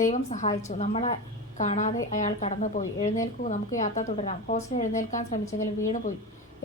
ദൈവം സഹായിച്ചു, നമ്മളെ കാണാതെ അയാൾ കടന്നുപോയി. എഴുന്നേൽക്കൂ, നമുക്ക് യാത്ര തുടരാം. കോസ്റ്റിന് എഴുന്നേൽക്കാൻ ശ്രമിച്ചെങ്കിലും വീണുപോയി.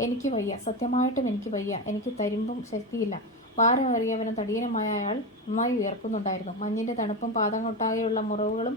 എനിക്ക് വയ്യ, സത്യമായിട്ടും എനിക്ക് വയ്യ. എനിക്ക് തരിമ്പും ശക്തിയില്ല. ഭാരമേറിയവനും തടിയനുമായ അയാൾ നന്നായി വിയർക്കുന്നുണ്ടായിരുന്നു. മഞ്ഞിന്റെ തണുപ്പും പാദങ്ങൊട്ടാകെയുള്ള മുറിവുകളും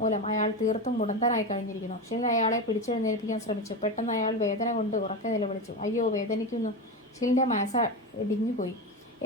മൂലം അയാൾ തീർത്തും മുടന്തനായി കഴിഞ്ഞിരിക്കുന്നു. ഷീൽ അയാളെ പിടിച്ചെഴുന്നേൽപ്പിക്കാൻ ശ്രമിച്ചു. പെട്ടെന്ന് അയാൾ വേദന കൊണ്ട് ഉറക്കെ നിലവിളിച്ചു. അയ്യോ, വേദനിക്കുന്നു. ഷീലിന്റെ മനസ്സ് ഇടിഞ്ഞുപോയി.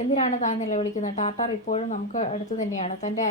എന്തിനാണ് താൻ നിലവിളിക്കുന്നത്? ടാറ്റാർ ഇപ്പോഴും നമുക്ക് അടുത്തു തന്നെയാണ്. തന്റെ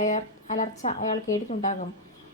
അലർച്ച അയാൾ കേട്ടിട്ടുണ്ടാകും.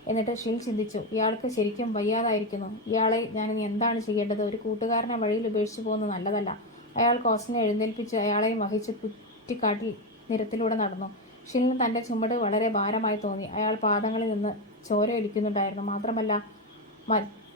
എന്നിട്ട് ഷീൽ ചിന്തിച്ചു, ഇയാൾക്ക് ശരിക്കും വയ്യാതായിരിക്കുന്നു. ഇയാളെ ഞാനിനി എന്താണ് ചെയ്യേണ്ടത്? ഒരു കൂട്ടുകാരനെ വഴിയിൽ ഉപേക്ഷിച്ചു പോകുന്നത് നല്ലതല്ല. അയാൾ കോസ്റ്റിനെ എഴുന്നേൽപ്പിച്ച് അയാളെയും വഹിച്ച് കുറ്റിക്കാട്ടിൽ നിരത്തിലൂടെ നടന്നു. ഷീലിന് തന്റെ ചുമട് വളരെ ഭാരമായി തോന്നി. അയാൾ പാദങ്ങളിൽ നിന്ന് ചോര ഒലിക്കുന്നുണ്ടായിരുന്നു. മാത്രമല്ല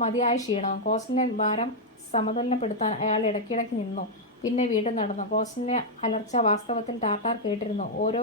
മതിയായ ക്ഷീണവും. കോസ്റ്റിന്റെ ഭാരം സമതുലനപ്പെടുത്താൻ അയാൾ ഇടയ്ക്കിടയ്ക്ക് നിന്നു. പിന്നെ വീണ്ടും നടന്നു. കോസ്റ്റിന്റെ അലർച്ച വാസ്തവത്തിൽ ടാറ്റാർ കേട്ടിരുന്നു. ഓരോ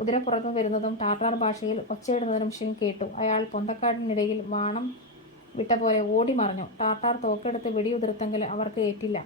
കുതിരപ്പുറത്തു വരുന്നതും ടാറ്റാർ ഭാഷയിൽ ഒച്ചയിടുന്നതിനും ഷീൽ കേട്ടു. അയാൾ പൊന്തക്കാടിനിടയിൽ വാണം വിട്ട പോലെ ഓടി മറഞ്ഞു. ടാറ്റാർ തോക്കെടുത്ത് വെടിയുതിർത്തെങ്കിലും അവർക്ക് ഏറ്റില്ല.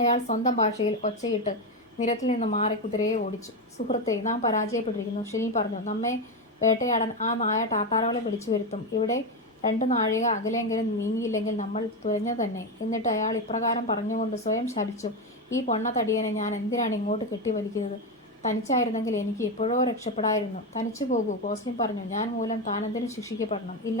അയാൾ സ്വന്തം ഭാഷയിൽ ഒച്ചയിട്ട് നിരത്തിൽ നിന്ന് മാറി കുതിരയെ ഓടിച്ചു. സുഹൃത്തെ, നാം പരാജയപ്പെട്ടിരിക്കുന്നു, ഷീൽ പറഞ്ഞു. നമ്മെ വേട്ടയാടാൻ ആ നായ ടാറ്റാറുകളെ വിളിച്ചു വരുത്തും. ഇവിടെ 2 നാഴിക അകലെയെങ്കിലും നീങ്ങിയില്ലെങ്കിൽ നമ്മൾ തുരഞ്ഞു തന്നെ. എന്നിട്ട് അയാൾ ഇപ്രകാരം പറഞ്ഞുകൊണ്ട് സ്വയം ശപിച്ചു. ഈ പൊണ്ണ തടിയനെ ഞാൻ എന്തിനാണ് ഇങ്ങോട്ട് കെട്ടിവലിക്കുന്നത്? തനിച്ചായിരുന്നെങ്കിൽ എനിക്ക് എപ്പോഴോ രക്ഷപ്പെടായിരുന്നു. തനിച്ചു പോകൂ, കോസ്റ്റിൻ പറഞ്ഞു. ഞാൻ മൂലം താനെന്തിനും ശിക്ഷിക്കപ്പെടണം. ഇല്ല,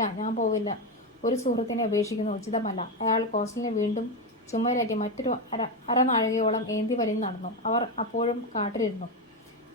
ഞാൻ പോവില്ല. ഒരു സുഹൃത്തിനെ ഉപേക്ഷിക്കുന്നത് ഉചിതമല്ല. അയാൾ കോസ്റ്റിനെ വീണ്ടും ചുമലേറ്റി മറ്റൊരു അരനാഴികയോളം ഏന്തി വലിഞ്ഞ് നടന്നു. അവർ അപ്പോഴും കാട്ടിലിരുന്നു.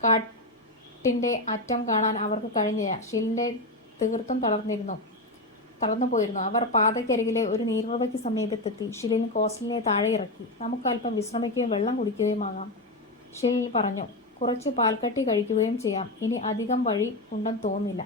കാട്ടിന്റെ അറ്റം കാണാൻ അവർക്ക് കഴിഞ്ഞില്ല. ഷീലിന്റെ തീർത്തും തളർന്നു പോയിരുന്നു. അവർ പാതയ്ക്കരികിലെ ഒരു നീരുറവയ്ക്ക് സമീപത്തെത്തി. ഷീലിൻ കോസ്റ്റിനെ താഴെ ഇറക്കി. നമുക്ക് അല്പം വിശ്രമിക്കുകയും വെള്ളം കുടിക്കുകയുമാകാം, ഷീൽ പറഞ്ഞു. കുറച്ച് പാൽക്കട്ടി കഴിക്കുകയും ചെയ്യാം. ഇനി അധികം വഴി ഉണ്ടെന്ന് തോന്നുന്നില്ല.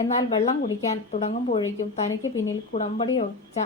എന്നാൽ വെള്ളം കുടിക്കാൻ തുടങ്ങുമ്പോഴേക്കും തനിക്ക് പിന്നിൽ കുടമ്പടി ഒച്ച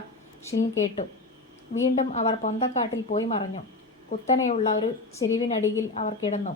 ഷീൽ കേട്ടു. വീണ്ടും അവർ പൊന്തക്കാട്ടിൽ പോയി മറഞ്ഞു. കുത്തനെയുള്ള ഒരു ചെരിവിനടിയിൽ അവർ കിടന്നു.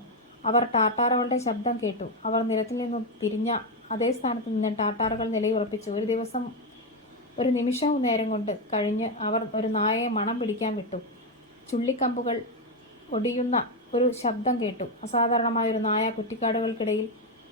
അവർ ടാറ്റാറുകളുടെ ശബ്ദം കേട്ടു. അവർ നിരത്തിൽ നിന്നും തിരിഞ്ഞ അതേ സ്ഥാനത്ത് നിന്ന് ടാറ്റാറുകൾ നിലയുറപ്പിച്ചു. ഒരു നിമിഷവും നേരം കൊണ്ട് കഴിഞ്ഞ് അവർ ഒരു നായയെ മണം പിടിക്കാൻ വിട്ടു. ചുള്ളിക്കമ്പുകൾ ഒടിയുന്ന ഒരു ശബ്ദം കേട്ടു. അസാധാരണമായ ഒരു നായ കുറ്റിക്കാടുകൾക്കിടയിൽ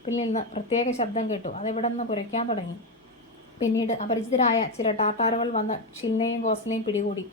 പിന്നിൽ നിന്ന് പ്രത്യേക ശബ്ദം കേട്ടു. അതെവിടെ നിന്ന് കുരയ്ക്കാൻ തുടങ്ങി. പിന്നീട് അപരിചിതരായ ചില ടാറ്റാറുകൾ വന്ന് ഷീലിനെയും കോസ്റ്റിനെയും പിടികൂടി.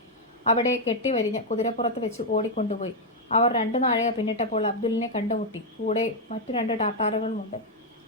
അവിടെ കെട്ടിവരിഞ്ഞ് കുതിരപ്പുറത്ത് വെച്ച് ഓടിക്കൊണ്ടുപോയി. അവർ 2 നാഴിക പിന്നിട്ടപ്പോൾ അബ്ദുലിനെ കണ്ടുമുട്ടി. കൂടെ മറ്റു 2 ടാറ്റാറുകളുമുണ്ട്.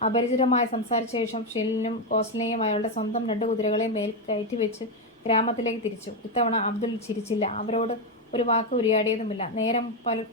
അപരിചിതമായി സംസാരിച്ച ശേഷം ഷീലിനും കോസ്റ്റിനെയും അയാളുടെ സ്വന്തം 2 കുതിരകളെയും മേൽ കയറ്റിവെച്ച് ഗ്രാമത്തിലേക്ക് തിരിച്ചു. ഇത്തവണ അബ്ദുൽ ചിരിച്ചില്ല. അവരോട് ഒരു വാക്ക് ഉരിയാടിയതുമില്ല. നേരം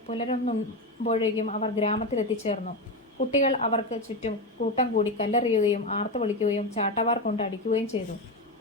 പുലരുമ്പോഴേക്കും അവർ ഗ്രാമത്തിലെത്തിച്ചേർന്നു. കുട്ടികൾ അവർക്ക് ചുറ്റും കൂട്ടം കൂടി കല്ലെറിയുകയും ആർത്തു വിളിക്കുകയും ചാട്ടവാർ കൊണ്ട് അടിക്കുകയും ചെയ്തു.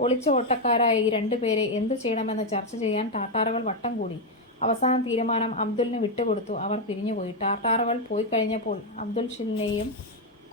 ഒളിച്ച ഓട്ടക്കാരായ ഈ 2 പേരെ എന്തു ചെയ്യണമെന്ന് ചർച്ച ചെയ്യാൻ ടാറ്റാറുകൾ വട്ടം കൂടി. അവസാന തീരുമാനം അബ്ദുലിന് വിട്ടുകൊടുത്തു. അവർ പിരിഞ്ഞുപോയി. ടാറ്റാറുകൾ പോയി കഴിഞ്ഞപ്പോൾ അബ്ദുൽ ഷീലിന്റെയും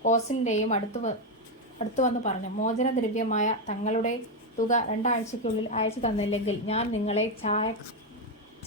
കോസ്റ്റിന്റെയും അടുത്തു വന്ന് പറഞ്ഞു, മോചനദ്രവ്യമായ തങ്ങളുടെ തുക 2 ആഴ്ചയ്ക്കുള്ളിൽ അയച്ചു തന്നില്ലെങ്കിൽ ഞാൻ നിങ്ങളെ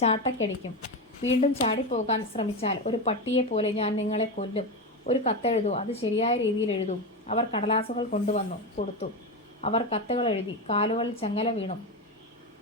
ചാട്ടക്കടിക്കും. വീണ്ടും ചാടിപ്പോകാൻ ശ്രമിച്ചാൽ ഒരു പട്ടിയെപ്പോലെ ഞാൻ നിങ്ങളെ കൊല്ലും. ഒരു കത്തെഴുതൂ, അത് ശരിയായ രീതിയിൽ എഴുതൂ. അവർ കടലാസുകൾ കൊടുത്തു. അവർ കത്തുകൾ എഴുതി. കാലുകളിൽ ചങ്ങല വീണു.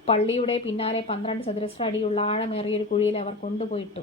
പള്ളിയുടെ പിന്നാലെ 12 ചതുരശ്ര അടിയുള്ള ആഴമേറിയൊരു കുഴിയിൽ അവർ കൊണ്ടുപോയിട്ടു.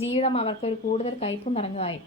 ജീവിതം അവർക്ക് കൂടുതൽ കയ്പും നിറഞ്ഞതായി.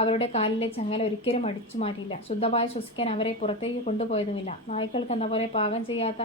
അവരുടെ കാലിലെ ചങ്ങല ഒരിക്കലും അടിച്ചു മാറ്റിയില്ല. ശുദ്ധമായി ശ്വസിക്കാൻ അവരെ പുറത്തേക്ക് കൊണ്ടുപോയതുമില്ല. നായ്ക്കൾക്കെന്ന പോലെ പാകം ചെയ്യാത്ത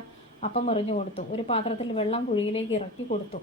അപ്പം എറിഞ്ഞു കൊടുത്തു. ഒരു പാത്രത്തിൽ വെള്ളം കുഴിയിലേക്ക് ഇറക്കി കൊടുത്തു.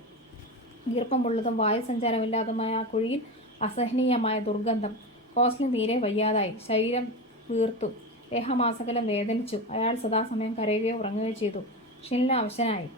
ഈർപ്പമുള്ളതും വായുസഞ്ചാരമില്ലാത്തതുമായ ആ കുഴിയിൽ അസഹനീയമായ ദുർഗന്ധം. കോസ്റ്റിന് തീരെ വയ്യാതായി. ശരീരം വീർത്തു. ദേഹമാസകലം വേദനിച്ചു. അയാൾ സദാസമയം കരയുകയോ ഉറങ്ങുകയോ ചെയ്തു. ഷീലിന് അവശനായി.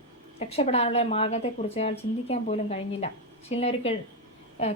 രക്ഷപ്പെടാനുള്ള മാർഗത്തെക്കുറിച്ച് അയാൾ ചിന്തിക്കാൻ പോലും കഴിഞ്ഞില്ല. ഷീലിന് ഒരു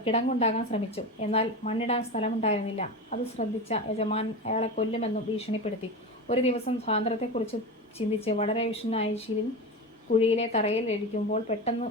കിടങ്ങുണ്ടാകാൻ ശ്രമിച്ചു. എന്നാൽ മണ്ണിടാൻ സ്ഥലമുണ്ടായിരുന്നില്ല. അത് ശ്രദ്ധിച്ച യജമാൻ അയാളെ കൊല്ലുമെന്നും ഭീഷണിപ്പെടുത്തി. ഒരു ദിവസം സ്വാതന്ത്ര്യത്തെക്കുറിച്ച് ചിന്തിച്ച് വളരെ വിഷണ്ണനായി ഷീലിൻ കുഴിയിലെ തറയിൽ ഇരിക്കുമ്പോൾ പെട്ടെന്ന്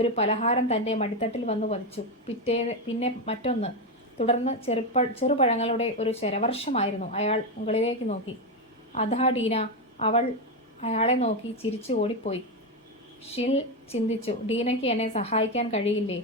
ഒരു പലഹാരം തന്റെ മടിത്തട്ടിൽ വന്നു പതിച്ചു. പിന്നെ മറ്റൊന്ന്. തുടർന്ന് ചെറുപഴങ്ങളുടെ ഒരു ശരവർഷമായിരുന്നു. അയാൾ മുകളിലേക്ക് നോക്കി. അതാ ഡീന. അവൾ അയാളെ നോക്കി ചിരിച്ചു ഓടിപ്പോയി. ഷിൽ ചിന്തിച്ചു, ഡീനയ്ക്ക് എന്നെ സഹായിക്കാൻ കഴിയില്ലേ?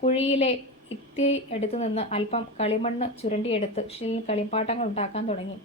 കുഴിയിലെ ഇത്തിരി എടുത്തു നിന്ന് അല്പം കളിമണ്ണ് ചുരണ്ടിയെടുത്ത് ഷിൽ കളിപ്പാട്ടങ്ങൾ ഉണ്ടാക്കാൻ തുടങ്ങി.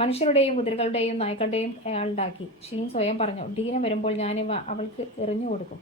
മനുഷ്യരുടെയും കുതിരകളുടെയും നായ്ക്കളുടെയും അയാൾ ഉണ്ടാക്കി. ഷിൽ സ്വയം പറഞ്ഞു, ഡീന വരുമ്പോൾ ഞാനിവ അവൾക്ക് എറിഞ്ഞു കൊടുക്കും.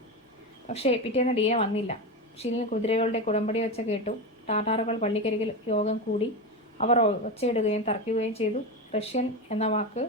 പക്ഷേ പിറ്റേന്ന് ഡീന വന്നില്ല. ഷിൽ കുതിരകളുടെ കുടമ്പടി ഒച്ച കേട്ടു. ടാറ്റാറുകൾ പള്ളിക്കരികിൽ യോഗം കൂടി. അവർ ഒച്ചയിടുകയും തർക്കുകയും ചെയ്തു. റഷ്യൻ എന്ന വാക്ക്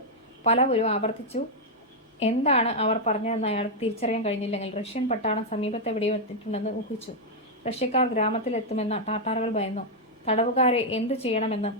പലവരും ആവർത്തിച്ചു. എന്താണ് അവർ പറഞ്ഞതെന്ന് അയാൾക്ക് തിരിച്ചറിയാൻ കഴിഞ്ഞില്ലെങ്കിൽ റഷ്യൻ പട്ടാളം സമീപത്തെവിടെയോ എത്തിയിട്ടുണ്ടെന്ന് ഊഹിച്ചു. റഷ്യക്കാർ ഗ്രാമത്തിലെത്തുമെന്ന ടാറ്റാറുകൾ ഭയന്നു. തടവുകാരെ എന്തു ചെയ്യണമെന്ന്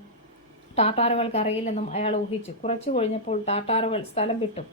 ടാറ്റാറുകൾക്ക് അറിയില്ലെന്നും അയാൾ ഊഹിച്ചു. കുറച്ചു കഴിഞ്ഞപ്പോൾ ടാറ്റാറുകൾ സ്ഥലം വിട്ടു.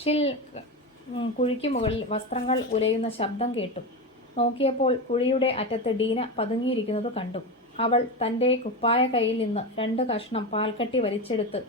ഷിൽ കുഴിക്ക് മുകളിൽ വസ്ത്രങ്ങൾ ഉലയുന്ന ശബ്ദം കേട്ടു. നോക്കിയപ്പോൾ കുഴിയുടെ അറ്റത്ത് ഡീന പതുങ്ങിയിരിക്കുന്നത് കണ്ടു. അവൾ തൻ്റെ കുപ്പായ കൈയിൽ നിന്ന് 2 കഷ്ണം പാൽക്കട്ടി വലിച്ചെടുത്ത്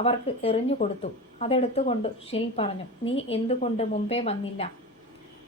അവർക്ക് എറിഞ്ഞു കൊടുത്തു. അതെടുത്തുകൊണ്ട് ഷിൽ പറഞ്ഞു, നീ എന്തുകൊണ്ട് മുമ്പേ വന്നില്ല?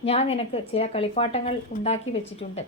ഞാൻ നിനക്ക് ചില കളിപ്പാട്ടങ്ങൾ ഉണ്ടാക്കി വെച്ചിട്ടുണ്ട്.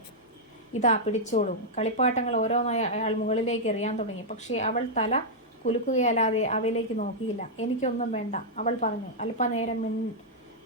ഇതാ പിടിച്ചോളൂ. കളിപ്പാട്ടങ്ങൾ ഓരോന്നായി അയാൾ മുകളിലേക്ക് എറിയാൻ തുടങ്ങി. പക്ഷേ അവൾ തല കുലുക്കുകയല്ലാതെ അവയിലേക്ക് നോക്കിയില്ല. എനിക്കൊന്നും വേണ്ട, അവൾ പറഞ്ഞു. അല്പനേരം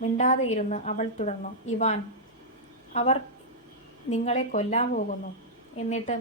മിണ്ടാതെ ഇരുന്ന് അവൾ തുടർന്നു, ഇവാൻ, അവർ നിങ്ങളെ കൊല്ലാൻ പോകുന്നു. എന്നിട്ട്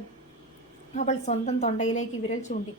അവൾ സ്വന്തം തൊണ്ടയിലേക്ക് വിരൽ ചൂണ്ടി.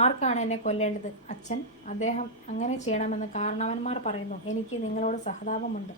ആർക്കാണ് എന്നെ കൊല്ലേണ്ടത്? അച്ഛൻ. അദ്ദേഹം അങ്ങനെ ചെയ്യണമെന്ന് കാരണവന്മാർ പറയുന്നു. എനിക്ക് നിങ്ങളോട് സഹതാപമുണ്ട്.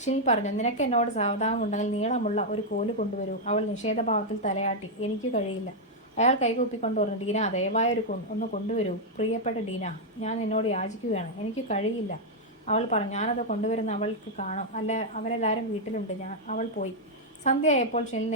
ഷിൽ പറഞ്ഞു, നിനക്ക് എന്നോട് സഹതാപമുണ്ടെങ്കിൽ നീളമുള്ള ഒരു കോല് കൊണ്ടുവരൂ. അവൾ നിഷേധഭാവത്തിൽ തലയാട്ടി. എനിക്ക് കഴിയില്ല. അയാൾ കൈകൂപ്പിക്കൊണ്ട് പറഞ്ഞു, ഡീന, ദയവായ ഒന്ന് കൊണ്ടുവരൂ. പ്രിയപ്പെട്ട ഡീന, ഞാൻ നിന്നോട് യാചിക്കുകയാണ്. എനിക്ക് കഴിയില്ല. അവൾ പറഞ്ഞു, ഞാനത് കൊണ്ടുവരുന്ന അവൾക്ക് കാണും. അവരെല്ലാവരും വീട്ടിലുണ്ട്. അവൾ പോയി. സന്ധ്യയായപ്പോൾ ഷിൽ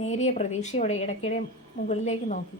നേരിയ പ്രതീക്ഷയോടെ ഇടയ്ക്കിടെ മുകളിലേക്ക് നോക്കി.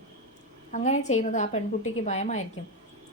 അങ്ങനെ ചെയ്യുന്നത് ആ പെൺകുട്ടിക്ക് ഭയമായിരിക്കും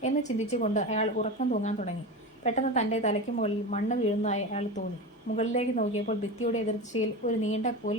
എന്ന് ചിന്തിച്ചുകൊണ്ട് അയാൾ ഉറക്കം തൂങ്ങാൻ തുടങ്ങി. പെട്ടെന്ന് തൻ്റെ തലയ്ക്ക് മുകളിൽ മണ്ണ് വീഴുന്നതായി അയാൾ തോന്നി. മുകളിലേക്ക് നോക്കിയപ്പോൾ ഭിത്തിയുടെ എതിർദിശയിൽ ഒരു നീണ്ട കോൽ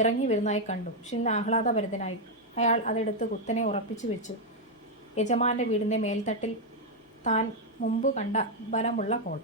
ഇറങ്ങി വരുന്നതായി കണ്ടു. ഷിൽ ആഹ്ലാദഭരിതനായി. അയാൾ അതെടുത്ത് കുത്തനെ ഉറപ്പിച്ചു വെച്ചു. യജമാന്റെ വീടിൻ്റെ മേൽത്തട്ടിൽ താൻ മുമ്പ് കണ്ട ബലമുള്ള കോൾ.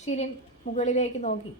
ഷിലിൻ മുകളിലേക്ക് നോക്കി.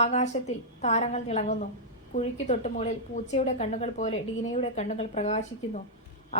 ആകാശത്തിൽ താരങ്ങൾ തിളങ്ങുന്നു. കുഴിക്ക് തൊട്ടുമുകളിൽ പൂച്ചയുടെ കണ്ണുകൾ പോലെ ഡീനയുടെ കണ്ണുകൾ പ്രകാശിക്കുന്നു.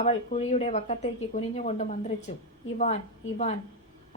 അവൾ കുഴിയുടെ വക്കത്തേക്ക് കുനിഞ്ഞുകൊണ്ട് മന്ത്രിച്ചു, ഇവാൻ, ഇവാൻ.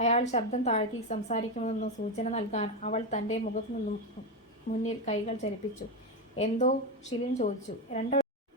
അയാൾ ശബ്ദം താഴ്ത്തി സംസാരിക്കുമെന്ന് സൂചന നൽകാൻ അവൾ തൻ്റെ മുഖത്തു നിന്നും മുന്നിൽ കൈകൾ ചലിപ്പിച്ചു. എന്തോ? ഷിലിൻ ചോദിച്ചു.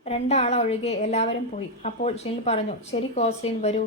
രണ്ടാളൊഴികെ എല്ലാവരും പോയി. അപ്പോൾ ഷിലിൻ പറഞ്ഞു, ശരി കോസ്ലിൻ, വരൂ,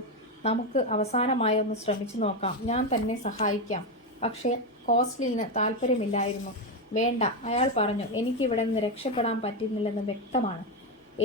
നമുക്ക് അവസാനമായി ഒന്ന് ശ്രമിച്ചു നോക്കാം. ഞാൻ തന്നെ സഹായിക്കാം. പക്ഷേ കോസ്ലിന് താല്പര്യമില്ലായിരുന്നു. വേണ്ട, അയാൾ പറഞ്ഞു. എനിക്കിവിടെ നിന്ന് രക്ഷപ്പെടാൻ പറ്റുന്നില്ലെന്ന് വ്യക്തമാണ്.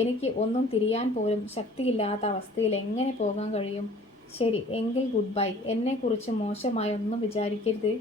എനിക്ക് ഒന്നും തിരിയാൻ പോലും ശക്തിയില്ലാത്ത അവസ്ഥയിൽ എങ്ങനെ പോകാൻ കഴിയും? ശരി, എങ്കിൽ ഗുഡ് ബൈ. എന്നെക്കുറിച്ച് മോശമായി ഒന്നും വിചാരിക്കരുത്.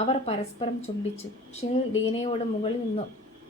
അവർ പരസ്പരം ചുംബിച്ചു. ഷിൽ ഡീനയോട് മുകളിൽ നിന്ന്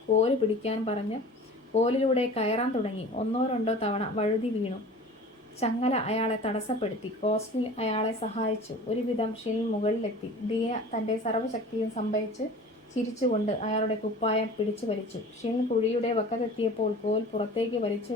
കോല് പിടിക്കാൻ പറഞ്ഞ് കോലിലൂടെ കയറാൻ തുടങ്ങി. 1-2 തവണ വഴുതി വീണു. ചങ്ങല അയാളെ തടസ്സപ്പെടുത്തി. കോസ്ലിൻ അയാളെ സഹായിച്ചു. ഒരുവിധം ഷിൽ മുകളിലെത്തി. ഡീന തൻ്റെ സർവ്വശക്തിയും സംഭരിച്ച് ചിരിച്ചുകൊണ്ട് അയാളുടെ കുപ്പായം പിടിച്ചു വലിച്ചു. ഷിൽ കുഴിയുടെ വക്കത്തെത്തിയപ്പോൾ കോൽ പുറത്തേക്ക് വലിച്ചു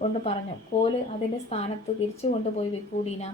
കൊണ്ട് പറഞ്ഞു, കോല് അതിൻ്റെ സ്ഥാനത്ത് തിരിച്ചു കൊണ്ടുപോയി വെക്കൂ ഡീന,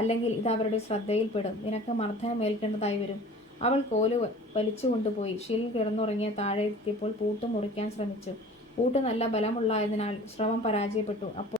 അല്ലെങ്കിൽ ഇത് അവരുടെ ശ്രദ്ധയിൽപ്പെടും. നിനക്ക് മർദ്ദനമേൽക്കേണ്ടതായി വരും. അവൾ കോല് വലിച്ചു കൊണ്ടുപോയി. ഷിൽ കിടന്നുറങ്ങിയ താഴെ എത്തിയപ്പോൾ പൂട്ട് മുറിക്കാൻ ശ്രമിച്ചു. പൂട്ട് നല്ല ബലമുള്ളതിനാൽ ശ്രമം പരാജയപ്പെട്ടു. അപ്പോൾ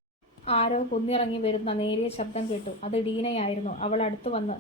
ആരോ കുന്നിറങ്ങി വരുന്ന നേരിയ ശബ്ദം കേട്ടു. അത് ഡീനയായിരുന്നു. അവൾ അടുത്തു വന്ന്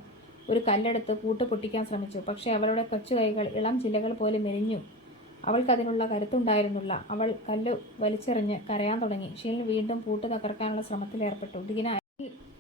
ഒരു കല്ലെടുത്ത് പൂട്ട് പൊട്ടിക്കാൻ ശ്രമിച്ചു. പക്ഷേ അവളുടെ കൊച്ചു കൈകൾ ഇളം ചില്ലകൾ പോലെ മെലിഞ്ഞു. അവൾക്കതിനുള്ള കരുത്തുണ്ടായിരുന്നില്ല. അവൾ കല്ല് വലിച്ചെറിഞ്ഞ് കരയാൻ തുടങ്ങി. ഷിൽ വീണ്ടും പൂട്ട് തകർക്കാനുള്ള ശ്രമത്തിലേർപ്പെട്ടു. ഡീന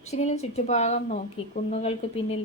ഷിലിന് ചുറ്റുഭാഗം നോക്കി. കുന്നുകൾക്ക് പിന്നിൽ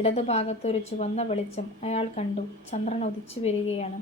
ഇടതുഭാഗത്തൊരു ചുവന്ന വെളിച്ചം അയാൾ കണ്ടു. ചന്ദ്രൻ ഉദിച്ചു വരികയാണ്.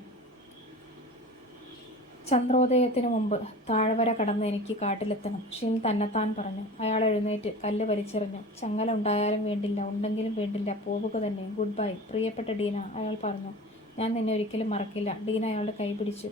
ചന്ദ്രോദയത്തിനു മുമ്പ് താഴ്വര കടന്ന് എനിക്ക് കാട്ടിലെത്തണം, ഷിൽ തന്നെത്താൻ പറഞ്ഞു. അയാൾ എഴുന്നേറ്റ് കല്ല് വലിച്ചെറിഞ്ഞു. ചങ്ങല ഉണ്ടായാലും വേണ്ടില്ല, ഉണ്ടെങ്കിലും വേണ്ടില്ല, പോവുക തന്നെ. ഗുഡ് ബൈ, പ്രിയപ്പെട്ട ഡീന, അയാൾ പറഞ്ഞു. ഞാൻ നിന്നെ ഒരിക്കലും മറക്കില്ല. ഡീന അയാളുടെ കൈ പിടിച്ചു.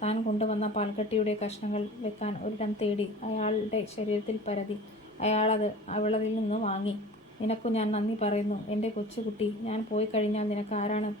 താൻ കൊണ്ടുവന്ന പാൽക്കട്ടിയുടെ കഷ്ണങ്ങൾ വെക്കാൻ ഒരിടം തേടി അയാളുടെ ശരീരത്തിൽ പരതി. അയാളത് അവളതിൽ നിന്ന് വാങ്ങി. നിനക്കു ഞാൻ നന്ദി പറയുന്നു, എൻ്റെ കൊച്ചുകുട്ടി. ഞാൻ പോയി കഴിഞ്ഞാൽ നിനക്ക് ആരാണ്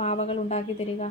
പാവകൾ ഉണ്ടാക്കി തരിക?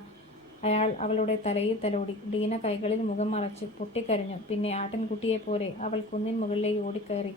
അയാൾ അവളുടെ തലയിൽ തലോടി. ഡീന കൈകളിൽ മുഖം മറച്ച് പൊട്ടിക്കരഞ്ഞു. പിന്നെ ആട്ടിൻകുട്ടിയെപ്പോലെ അവൾ കുന്നിൻ മുകളിലേക്ക് ഓടിക്കയറി.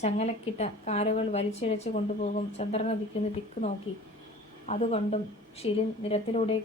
ചങ്ങലക്കിട്ട കാലുകൾ വലിച്ചിഴച്ച് കൊണ്ടുപോകും ചന്ദ്രനുദിക്കുന്ന ദിക്ക് നോക്കി. അതുകൊണ്ടും ഷിലിൻ നിരത്തിലൂടെ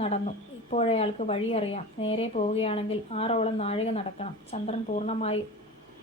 നടന്നു. ഇപ്പോഴയാൾക്ക് വഴിയറിയാം. നേരെ പോവുകയാണെങ്കിൽ 6ഓളം നാഴിക നടക്കണം. ചന്ദ്രൻ പൂർണ്ണമായി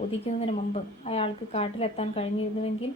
ഉദിക്കുന്നതിന് മുമ്പ് അയാൾക്ക് കാട്ടിലെത്താൻ കഴിഞ്ഞിരുന്നുവെങ്കിൽ.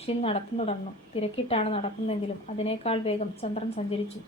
ഷിൻ നടത്തം തുടർന്നു. തിരക്കിട്ടാണ് നടക്കുന്നതെങ്കിലും അതിനേക്കാൾ വേഗം ചന്ദ്രൻ സഞ്ചരിച്ചു.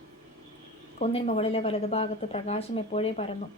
കുന്നിൻ മുകളിലെ വലതുഭാഗത്ത് പ്രകാശം എപ്പോഴേ പരന്നു.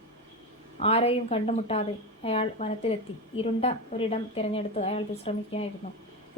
ആരെയും കണ്ടുമുട്ടാതെ അയാൾ വനത്തിലെത്തി. ഇരുണ്ട ഒരിടം തിരഞ്ഞെടുത്ത് അയാൾ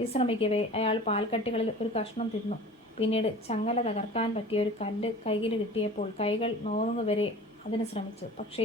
വിശ്രമിക്കവേ അയാൾ പാൽക്കട്ടികളിൽ ഒരു കഷ്ണം തിന്നു. പിന്നീട് ചങ്ങല തകർക്കാൻ പറ്റിയ ഒരു കല്ല് കൈയിൽ കിട്ടിയപ്പോൾ കൈകൾ നോവുന്നവരെ അതിന് ശ്രമിച്ചു. പക്ഷേ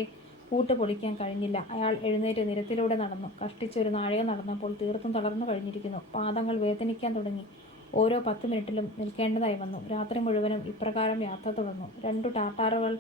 കൂട്ട് പൊളിക്കാൻ കഴിഞ്ഞില്ല. അയാൾ എഴുന്നേറ്റ് നിരത്തിലൂടെ നടന്നു. കഷ്ടിച്ചൊരു നാഴിക നടന്നപ്പോൾ തീർത്തും തളർന്നു കഴിഞ്ഞിരിക്കുന്നു. പാദങ്ങൾ വേദനിക്കാൻ തുടങ്ങി. ഓരോ 10 മിനിറ്റിലും നിൽക്കേണ്ടതായി വന്നു. രാത്രി മുഴുവനും ഇപ്രകാരം യാത്ര തുടർന്നു. 2 ടാറ്റാറുകൾ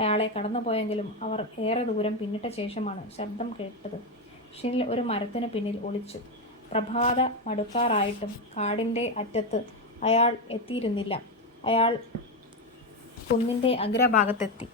അയാളെ കടന്നുപോയെങ്കിലും അവർ ഏറെ ദൂരം പിന്നിട്ട ശേഷമാണ് ശബ്ദം കേട്ടത്. ഷിനിൽ ഒരു മരത്തിനു പിന്നിൽ ഒളിച്ചു. പ്രഭാത മടുക്കാറായിട്ടും കാടിൻ്റെ അറ്റത്ത് അയാൾ എത്തിയിരുന്നില്ല. അയാൾ കുന്നിൻ്റെ അഗ്രഭാഗത്തെത്തി.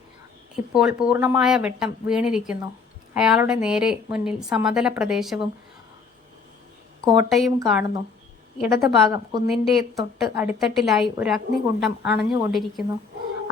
ഇപ്പോൾ പൂർണ്ണമായ വെട്ടം വീണിരിക്കുന്നു. അയാളുടെ നേരെ മുന്നിൽ സമതല പ്രദേശവും കോട്ടയും കാണുന്നു. ഇടത് ഭാഗം കുന്നിൻ്റെ തൊട്ട് അടിത്തട്ടിലായി ഒരു അഗ്നികുണ്ഡം അണഞ്ഞുകൊണ്ടിരിക്കുന്നു.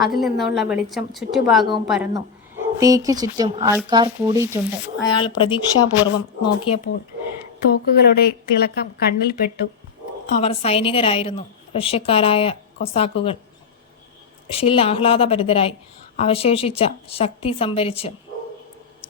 അതിൽ നിന്നുള്ള വെളിച്ചം ചുറ്റുഭാഗവും പരന്നു. തീക്ക് ചുറ്റും ആൾക്കാർ കൂടിയിട്ടുണ്ട്. അയാൾ പ്രതീക്ഷാപൂർവം നോക്കിയപ്പോൾ തോക്കുകളുടെ തിളക്കം കണ്ണിൽപ്പെട്ടു. അവർ സൈനികരായിരുന്നു. റഷ്യക്കാരായ കൊസാക്കുകൾ. ഷിൽ ആഹ്ലാദഭരിതരായി അവശേഷിച്ച ശക്തി സംഭരിച്ച്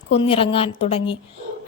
കുന്നിറങ്ങാൻ തുടങ്ങി.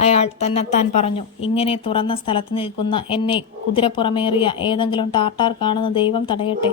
അയാൾ തന്നെത്താൻ പറഞ്ഞു, ഇങ്ങനെ തുറന്ന സ്ഥലത്ത് നിൽക്കുന്ന എന്നെ കുതിരപ്പുറമേറിയ ഏതെങ്കിലും ടാർട്ടാർ കാണുന്ന ദൈവം തടയട്ടെ.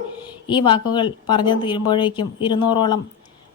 ഈ വാക്കുകൾ പറഞ്ഞു തീരുമ്പോഴേക്കും 200ഓളം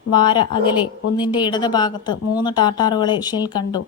വാര അകലെ കുന്നിൻ്റെ ഇടത് ഭാഗത്ത് 3 ടാർട്ടാറുകളെ ഷിൽ കണ്ടു.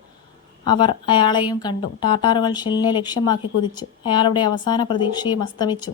അവർ അയാളെയും കണ്ടു. ടാർട്ടാറുകൾ ഷിലിനെ ലക്ഷ്യമാക്കി കുതിച്ചു. അയാളുടെ അവസാന പ്രതീക്ഷയും അസ്തമിച്ചു.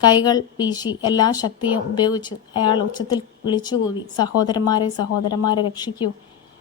കൈകൾ വീശി എല്ലാ ശക്തിയും ഉപയോഗിച്ച് അയാൾ ഉച്ചത്തിൽ വിളിച്ചുകൂവി, സഹോദരന്മാരെ, സഹോദരന്മാരെ, രക്ഷിക്കൂ.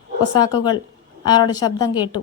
കൊസാക്കുകൾ അയാളുടെ ശബ്ദം കേട്ടു.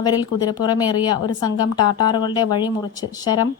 അവരിൽ കുതിരപ്പുറമേറിയ ഒരു സംഘം ടാർട്ടാറുകളുടെ വഴി മുറിച്ച് ശരം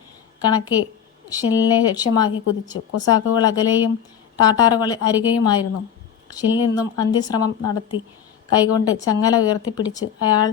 കണക്കെ ഷിലിനെ ലക്ഷ്യമാക്കി കുതിച്ചു. കൊസാക്കുകൾ അകലെയും ടാർട്ടാറുകൾ അരികെയുമായിരുന്നു. ഷിൽ നിന്നും അന്ത്യശ്രമം നടത്തി. കൈകൊണ്ട് ചങ്ങല ഉയർത്തിപ്പിടിച്ച് അയാൾ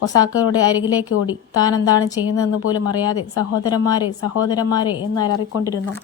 കൊസാക്കുകളുടെ അരികിലേക്ക് ഓടി. താൻ എന്താണ് ചെയ്യുന്നതെന്ന് പോലും അറിയാതെ സഹോദരന്മാരെ, സഹോദരന്മാരെ എന്ന് അലറിക്കൊണ്ടിരുന്നു.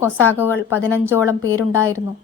കൊസാക്കുകൾ 15ഓളം പേരുണ്ടായിരുന്നു.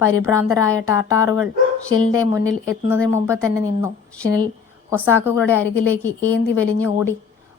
പരിഭ്രാന്തരായ ടാർട്ടാറുകൾ ഷിനിന്റെ മുന്നിൽ എത്തുന്നതിന് മുമ്പ് തന്നെ നിന്നു. ഷിനിൽ കൊസാക്കുകളുടെ അരികിലേക്ക് ഏന്തി വലിഞ്ഞു ഓടി.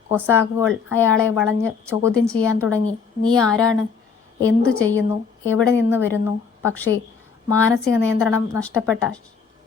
കൊസാക്കുകൾ അയാളെ വളഞ്ഞ് ചോദ്യം ചെയ്യാൻ തുടങ്ങി. നീ ആരാണ്? എന്തു ചെയ്യുന്നു? എവിടെ നിന്ന് വരുന്നു? പക്ഷേ മാനസിക നിയന്ത്രണം നഷ്ടപ്പെട്ട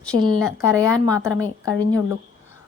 ഷിനിന് കരയാൻ മാത്രമേ കഴിഞ്ഞുള്ളൂ.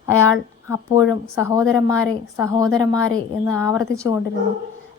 അയാൾ അപ്പോഴും സഹോദരന്മാരെ, സഹോദരന്മാരെ എന്ന് ആവർത്തിച്ചുകൊണ്ടിരുന്നു.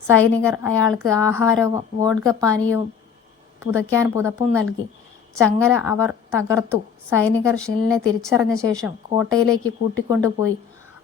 സൈനികർ അയാൾക്ക് ആഹാരവും വോഡ്ക പാനീയവും പുതയ്ക്കാൻ പുതപ്പും നൽകി. ചങ്ങല അവർ തകർത്തു. സൈനികർ ഷിനിനെ തിരിച്ചറിഞ്ഞ ശേഷം കോട്ടയിലേക്ക് കൂട്ടിക്കൊണ്ടുപോയി.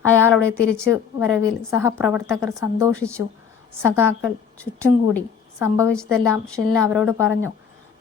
അയാളുടെ തിരിച്ചു വരവിൽ സഹപ്രവർത്തകർ സന്തോഷിച്ചു. സഖാക്കൾ ചുറ്റും കൂടി. സംഭവിച്ചതെല്ലാം ഷിനിൽ അവരോട് പറഞ്ഞു.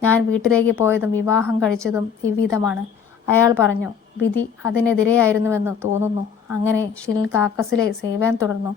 ഞാൻ വീട്ടിലേക്ക് പോയതും വിവാഹം കഴിച്ചതും ഇவ்விധമാണ്. അയാൾ പറഞ്ഞു. വിധി അതിനെതിരെയായിരുന്നുവെന്ന് തോന്നുന്നു. അങ്ങനെ ഷിനിൽ കാക്കസിലെ സേവനം തുടർന്നു.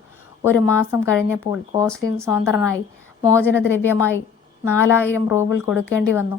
1 മാസം കഴിഞ്ഞപ്പോൾ കോസ്ലിൻ സ്വതന്ത്രനായി. മോചനദ്രവ്യമായി 4000 റൂബിൾ കൊടുക്കേണ്ടി വന്നു.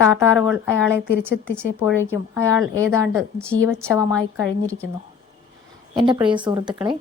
ടാർട്ടാറുകൾ അയാളെ തിരിച്ചെത്തിച്ചപ്പോഴേക്കും അയാൾ ഏതാണ്ട് ജീവച്ഛവമായി കഴിഞ്ഞിരിക്കുന്നു. എൻ്റെ പ്രിയ സുഹൃത്തുക്കളെ,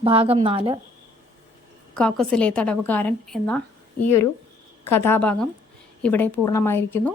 ഭാഗം 4 കാക്കസിലെ തടവുകാരൻ എന്ന ഈയൊരു കഥാഭാഗം ഇവിടെ പൂർണ്ണമായിരിക്കുന്നു.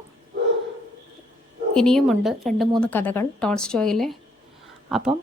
ഇനിയുമുണ്ട് 2-3 കഥകൾ ടോൾസ്റ്റോയിലെ. അപ്പം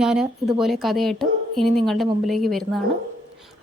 ഞാൻ ഇതുപോലെ കഥയായിട്ട് ഇനി നിങ്ങളുടെ മുമ്പിലേക്ക് വരുന്നതാണ്.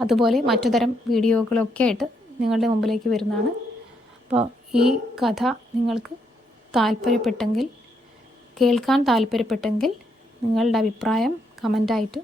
അതുപോലെ മറ്റു തരം വീഡിയോകളൊക്കെ ആയിട്ട് നിങ്ങളുടെ മുമ്പിലേക്ക് വരുന്നതാണ്. അപ്പോൾ ഈ കഥ നിങ്ങൾക്ക് കേൾക്കാൻ താല്പര്യപ്പെട്ടെങ്കിൽ നിങ്ങളുടെ അഭിപ്രായം കമൻ്റായിട്ട്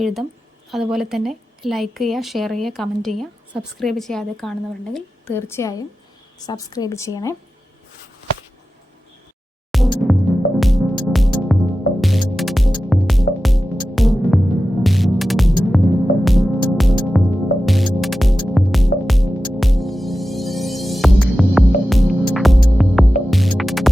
എഴുതാം. അതുപോലെ തന്നെ ലൈക്ക് ചെയ്യുക, ഷെയർ ചെയ്യുക, കമൻറ്റ് ചെയ്യുക. സബ്സ്ക്രൈബ് ചെയ്യാതെ കാണുന്നവരുണ്ടെങ്കിൽ തീർച്ചയായും സബ്സ്ക്രൈബ് ചെയ്യണേ.